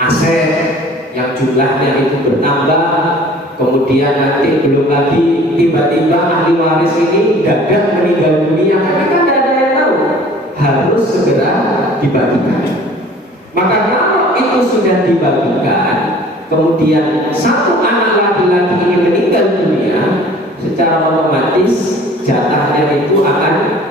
aset yang jumlahnya itu bertambah. Kemudian nanti belum lagi tiba-tiba ahli waris ini gagal meninggal dunia, karena kan tidak ada yang tahu, harus segera dibagikan. Maka kalau itu sudah dibagikan, kemudian 1 anak laki-laki ini meninggal dunia, secara otomatis jatahnya itu akan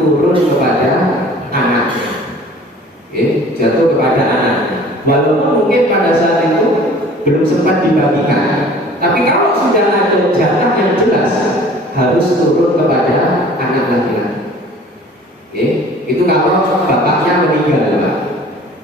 turun kepada anaknya, jatuh kepada anaknya. Walaupun mungkin pada saat itu belum sempat dibagikan, tapi kalau sudah ada jatah yang jelas, harus turun kepada anak laki-laki. Itu kalau bapaknya meninggal, Pak.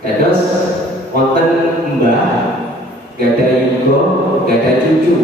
Terus wonten mbah, gak ada yugo, gak ada cucu.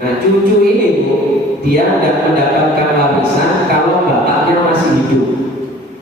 Nah cucu ini, Bu, dia tidak mendapatkan warisan kalau bapaknya masih hidup,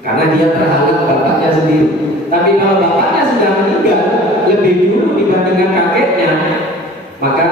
karena dia terhalang bapaknya sendiri. Tapi kalau bapaknya sudah meninggal lebih dulu dibandingkan kakeknya, maka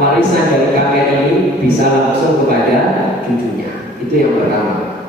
warisan dari kakek ini bisa langsung kepada cucunya. Itu yang pertama.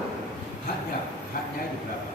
Haknya itu berapa?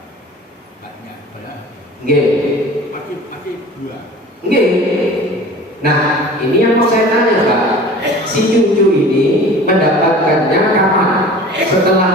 Haknya berapa? Nggih. Masih 2. Nggih. Nah, ini yang mau saya tanya, Pak. Si cucu ini mendapatkannya kapan? Setelah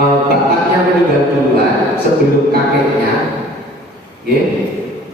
bapaknya meninggal duluan, sebelum kakeknya,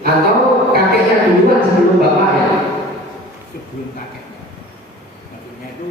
atau kakeknya duluan sebelum bapaknya? Sebelum kakeknya. Maksudnya itu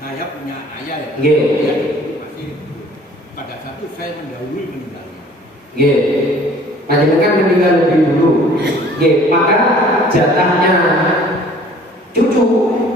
saya punya ayah ya. Masih pada saat itu saya mendahului meninggalnya. Panjenengan meninggal lebih dulu. Maka jatahnya cucu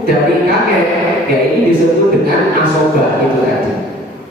dari kakek, ini disebut dengan asobah itu tadi.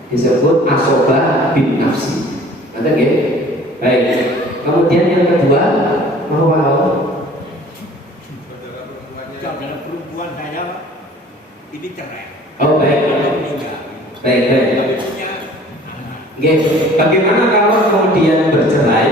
Disebut asobah bin nafsi. Betul nggih? Baik. Kemudian yang kedua, bahwa saudara perempuan saya ini cerai. oh baik. Baik. Bagaimana kalau kemudian bercerai?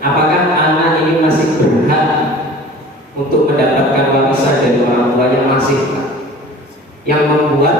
Apakah anak ini masih berhak untuk mendapatkan warisan dari orang tuanya? Masih, Pak. Yang membuat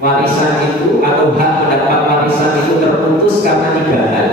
warisan itu atau hak mendapat warisan itu terputus karena 3 hal.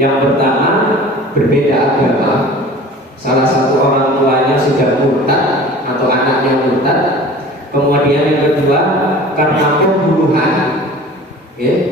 Yang pertama, berbeda agama. Salah satu orang tuanya sudah murtad atau anaknya murtad. Kemudian yang kedua, karena pembunuhan.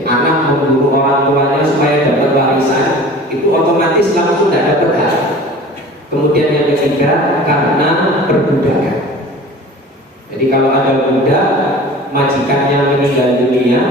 Anak membunuh orang tuanya supaya dapat warisan, itu otomatis langsung tidak dapat hak. Kemudian yang ketiga, karena perbudakan. Jadi kalau ada budak, majikannya meninggal dunia,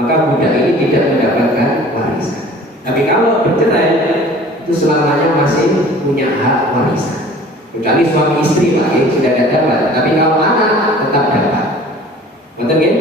maka budak ini tidak mendapatkan warisan. Tapi kalau bercerai, itu selamanya masih punya hak warisan. Kecuali suami istri, Pak, sudah tidak dapat. Tapi kalau anak tetap dapat. Betul kan?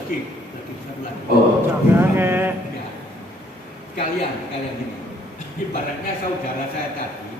Lagi satu lagi. Oh. Ya. Kalian ini. Ibaratnya saudara saya tadi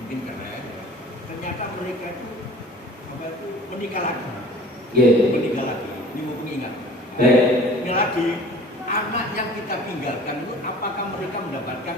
mungkin keren. Ternyata mereka itu menikah lagi. Menikah lagi. Ini mau mengingat. Baik. Ini lagi anak yang kita tinggalkan itu apakah mereka mendapatkan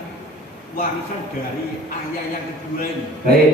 warisan dari ayah yang kedua ini? Baik,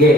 ya.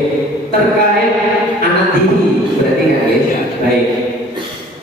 Terkait anak tiri berarti kan ya? Baik.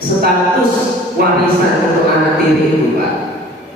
Status warisan untuk anak tiri itu Pak,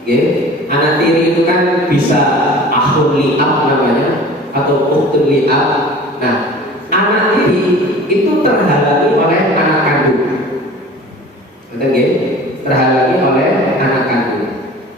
ya. Anak tiri itu kan bisa akhul li'ab namanya atau ukhtun li'ab. Nah, anak tiri itu terhalangi oleh anak kandung. Betul ya? Terhalangi oleh anak kandung.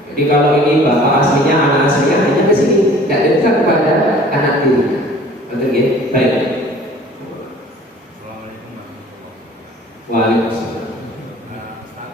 Jadi kalau ini bapak aslinya, anak aslinya hanya ke sini, tidak dekat kepada anak tirinya. Betul ya? Baik. Assalamualaikum warahmatullahi wabarakatuh. Waalaikumsalam. Ustaz,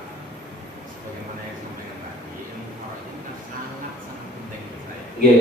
sebagaimana yang disampaikan tadi, ilmu farad ini kan sangat penting bagi saya. Iya.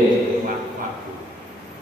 Waktu.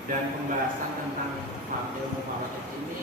Dan pembahasan tentang ilmu farad ini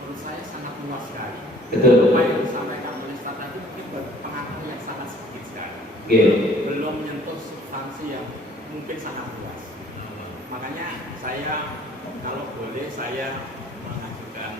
menurut saya sangat luas sekali. Betul. Apa yang disampaikan oleh Ustaz tadi mungkin berpengaruh yang sangat sedikit sekali. Iya. Belum menyentuh substansi yang mungkin sangat luas. Makanya saya kalau boleh saya mengajukan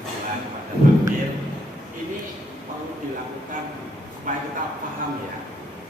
usulan kepada takmir ini perlu dilakukan supaya kita paham ya,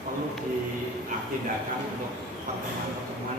perlu diagendakan untuk pertemuan-pertemuan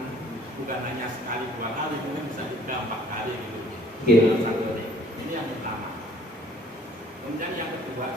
bukan hanya sekali dua kali, mungkin bisa 3-4 kali gitu. Satu ini yang pertama. Kemudian yang kedua,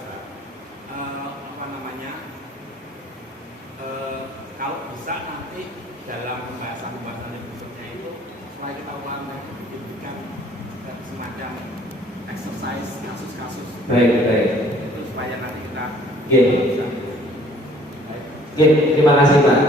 kalau bisa nanti dalam pembahasan yang berikutnya itu supaya kita ulang diberikan semacam exercise kasus-kasus. Baik. Itu supaya nanti kita bisa. Terima kasih Pak.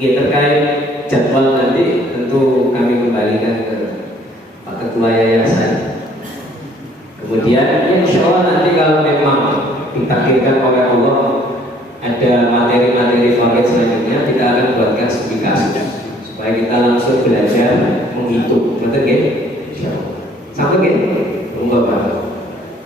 Terkait jadwal nanti tentu kami kembalikan ke Pak Ketua Yayasan. Kemudian insya Allah nanti kalau memang ditakdirkan oleh Allah ada materi-materi fakir selanjutnya, kita akan buatkan studi kasus supaya kita langsung belajar menghitung. Betul ya? Insya Allah. Sampai ya? Pak.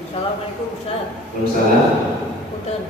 Assalamualaikum Ustaz. Waalaikumsalam. Punten,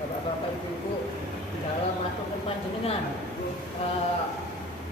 Bapak-bapak Ibu-ibu, dalam matur panjenengan,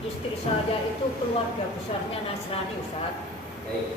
istri saya itu keluarga besarnya Nasrani Ustaz. Baik.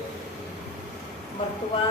Mertua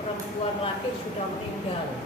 perempuan laki sudah meninggal.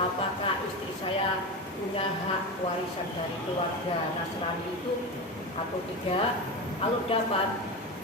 Apakah istri saya punya hak warisan dari keluarga Nasrani itu atau tidak? Kalau dapat,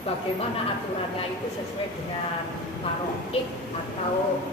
bagaimana aturannya itu sesuai dengan paroik atau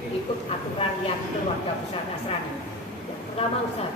ikut aturan yang keluarga besar Nasrani? Yang pertama Ustaz.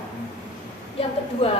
Yang kedua,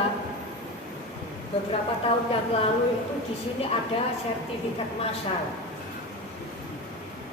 beberapa tahun yang lalu itu di sini ada sertifikat massal.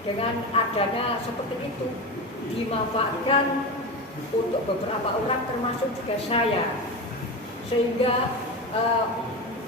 Dengan adanya seperti itu dimanfaatkan untuk beberapa orang termasuk juga saya, sehingga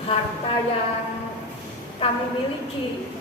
harta yang kami miliki,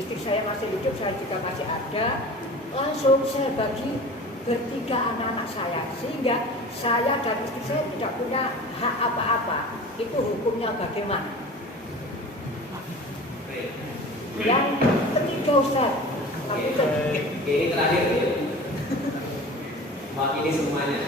istri saya masih hidup, saya juga masih ada, langsung saya bagi bertiga anak-anak saya, sehingga saya dan istri saya tidak punya hak apa-apa. Itu hukumnya bagaimana? Yang ketiga Ustaz, ini terakhir ya. Mewakili semuanya.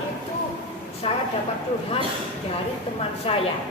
Itu saya dapat curhat dari teman saya.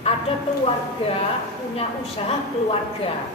Ada keluarga punya usaha keluarga.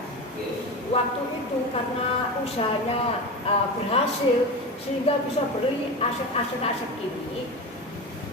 Waktu itu karena usahanya berhasil sehingga bisa beli aset-aset ini.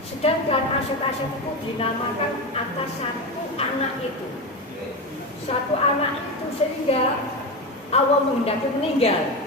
Sedangkan aset-aset itu dinamakan atas satu anak itu. Satu anak itu sehingga Allah menghendaki meninggal.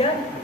Dan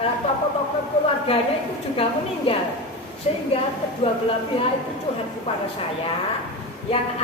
tokoh-tokoh keluarganya itu juga meninggal, sehingga kedua belah pihak itu curhat kepada saya. Yang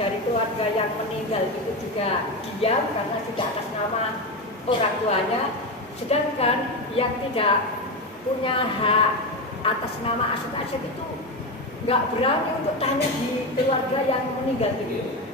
dari keluarga yang meninggal itu juga diam karena sudah atas nama orang tuanya, sedangkan yang tidak punya hak atas nama aset-aset itu nggak berani untuk tanya di keluarga yang meninggal itu.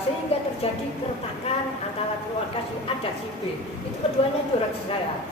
Sehingga terjadi keretakan antara keluarga si A dan si B. Itu keduanya curhat saya.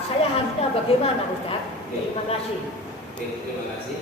Saya harusnya bagaimana Ustaz? Terima kasih. Terima kasih.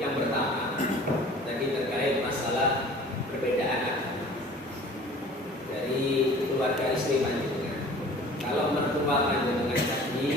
Yang pertama tadi terkait masalah perbedaan agama dari keluarga istri panjenengan. Kalau mertua panjenengan tadi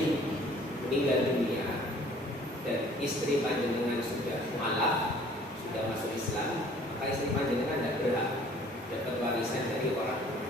meninggal dunia dan istri panjenengan sudah mualaf, sudah masuk Islam, maka istri panjenengan tidak berhak dapat warisan dari orang tua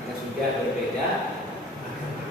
karena sudah berbeda agama.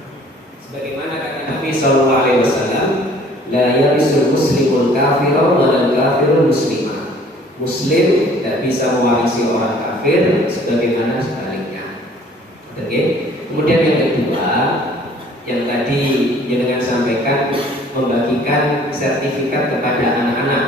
kafira wal kafiru muslimah. Muslim tidak bisa mewarisi orang kafir sebagaimana sebaliknya. Oke. Kemudian yang kedua, yang tadi yang dengan sampaikan membagikan sertifikat kepada anak-anak.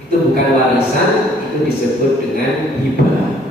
Itu bukan warisan, itu disebut dengan hibah.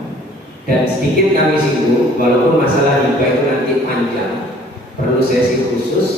Dan sedikit kami singgung, walaupun masalah hibah itu nanti panjang, perlu sesi khusus.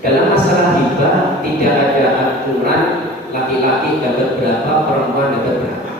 Dalam masalah hibah tidak ada aturan laki-laki dapat berapa, perempuan dapat berapa.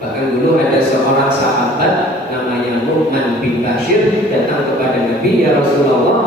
Bahkan dulu ada seorang sahabat namanya Nu'man bin Bashir datang kepada Nabi, ya Rasulullah,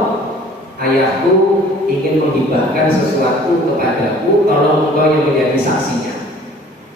ayahku ingin menghibahkan sesuatu kepadaku, tolong engkau yang menjadi saksinya.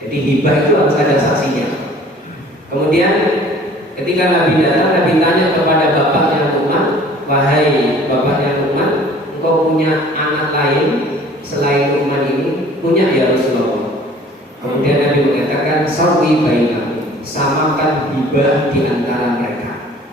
Jadi hibah itu harus ada saksinya. Kemudian ketika Nabi datang, Nabi tanya kepada bapaknya Nu'man, wahai bapaknya Nu'man, engkau punya anak lain selain Nu'man ini? Punya ya Rasulullah. Kemudian Nabi mengatakan, sawi bainahum, samakan hibah di antara mereka.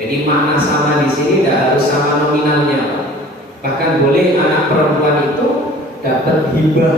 Jadi makna sama di sini tidak harus sama nominalnya, bahkan boleh anak perempuan itu dapat hibah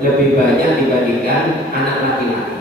lebih banyak dibandingkan anak laki-laki.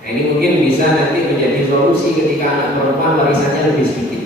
Nah, ini mungkin bisa nanti menjadi solusi ketika anak perempuan warisannya lebih sedikit.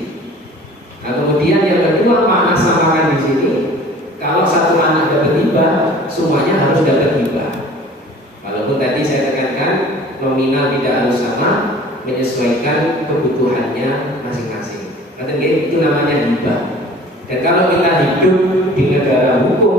Nah, kemudian yang kedua, makna samakan di sini, kalau satu anak dapat hibah, semuanya harus dapat hibah. Walaupun tadi saya tekankan nominal tidak harus sama, menyesuaikan kebutuhannya masing-masing. Itu namanya hibah. Dan kalau kita hidup di negara hukum,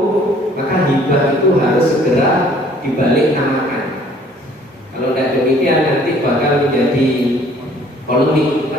maka hibah itu harus segera dibalik namakan. Kalau tidak demikian nanti bakal menjadi polemik.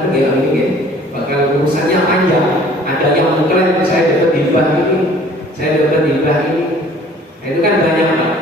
Bakal urusannya panjang. Ada yang mengklaim saya dapat hibah ini, saya dapat hibah ini. Nah, itu kan banyak, Pak.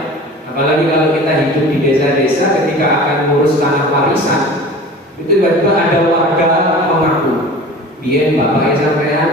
Apalagi kalau kita hidup di desa-desa, ketika akan ngurus tanah warisan, itu tiba-tiba ada warga mengaku, biar bapaknya sampean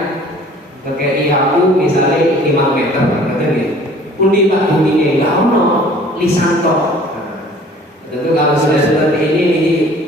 pakai aku misalnya 5 meter, katanya, undi pak bumi enggak ono, lisan tok. Tentu kalau sudah seperti ini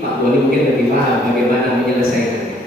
Pak Boli mungkin lebih paham bagaimana menyelesaikannya.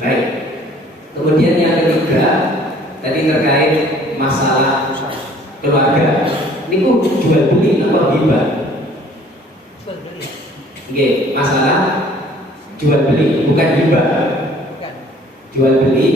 Baik. Kemudian yang ketiga, tadi terkait masalah keluarga. Ini kok jual beli atau hibah? Jual beli. Oke, masalah jual beli bukan hibah. Jual beli,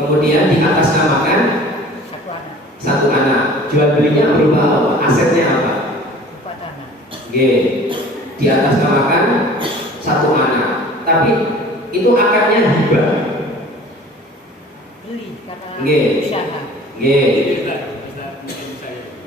kemudian di atas namakan satu anak. Jual belinya berupa apa? Asetnya apa? Berupa tanah. Oke, di atas namakan satu anak. Tapi itu akarnya hibah. Beli karena usaha.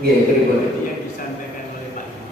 Seperti yang disampaikan oleh Pak Ibu,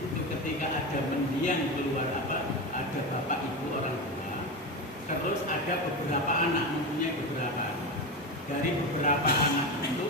itu ketika ada mendiang keluar ada bapak ibu orang tua, terus ada beberapa anak, mempunyai beberapa anak. Dari beberapa anak itu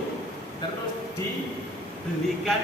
terus dibelikan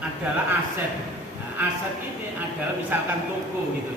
adalah aset. Nah, aset ini adalah misalkan toko gitu.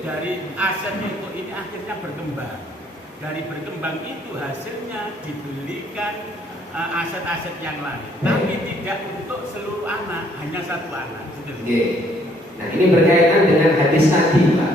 Dari aset toko ini akhirnya berkembang. Dari berkembang itu hasilnya dibelikan aset-aset yang lain, tapi tidak untuk seluruh anak, hanya satu anak. Nah, ini berkaitan dengan hadis tadi, Pak.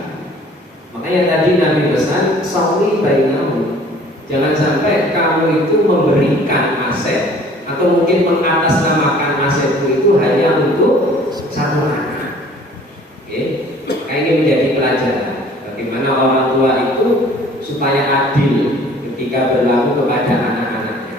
Makanya tadi Nabi pesan, sawi bainamu. Jangan sampai kamu itu memberikan aset atau mungkin mengatasnamakan asetmu itu hanya untuk satu anak. Nah, ini menjadi pelajaran bagaimana orang tua itu supaya adil ketika berlaku kepada anak-anaknya.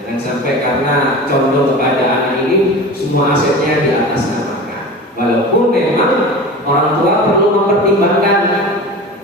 Jangan sampai karena condong kepada anak ini semua asetnya di atas namakan. Walaupun memang orang tua perlu mempertimbangkan,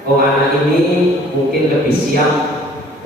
oh anak ini mungkin lebih siap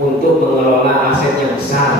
untuk mengelola aset yang besar,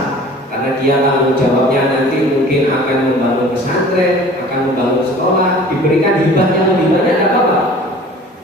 karena dia tanggung jawabnya nanti mungkin akan membangun pesantren, akan membangun sekolah, diberikan hibahnya lebih banyak, tidak apa-apa.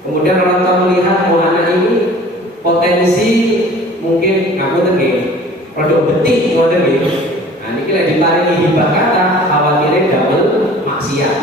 Kemudian orang tua melihat, oh anak ini potensi mungkin produk betik model gitu. Nah, ini kira diparingi hibah kata, khawatirnya double maksiat.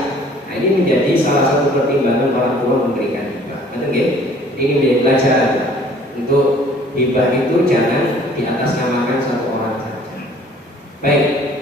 Nah, ini menjadi salah satu pertimbangan orang tua memberikan hibah. Ini menjadi pelajaran untuk hibah itu jangan di atas namakan satu orang saja. Baik,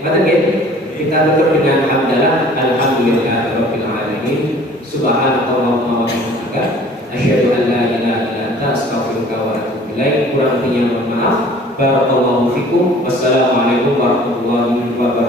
kita tutup dengan hamdalah, alhamdulillahirabbil alamin, subhanallahumma wa bihamdika, asyhadu an la ilaha illa anta, astaghfiruka wa atubu ilaik. Kurang lebihnya mohon maaf. Barakallahu fikum. Wassalamualaikum warahmatullahi wabarakatuh.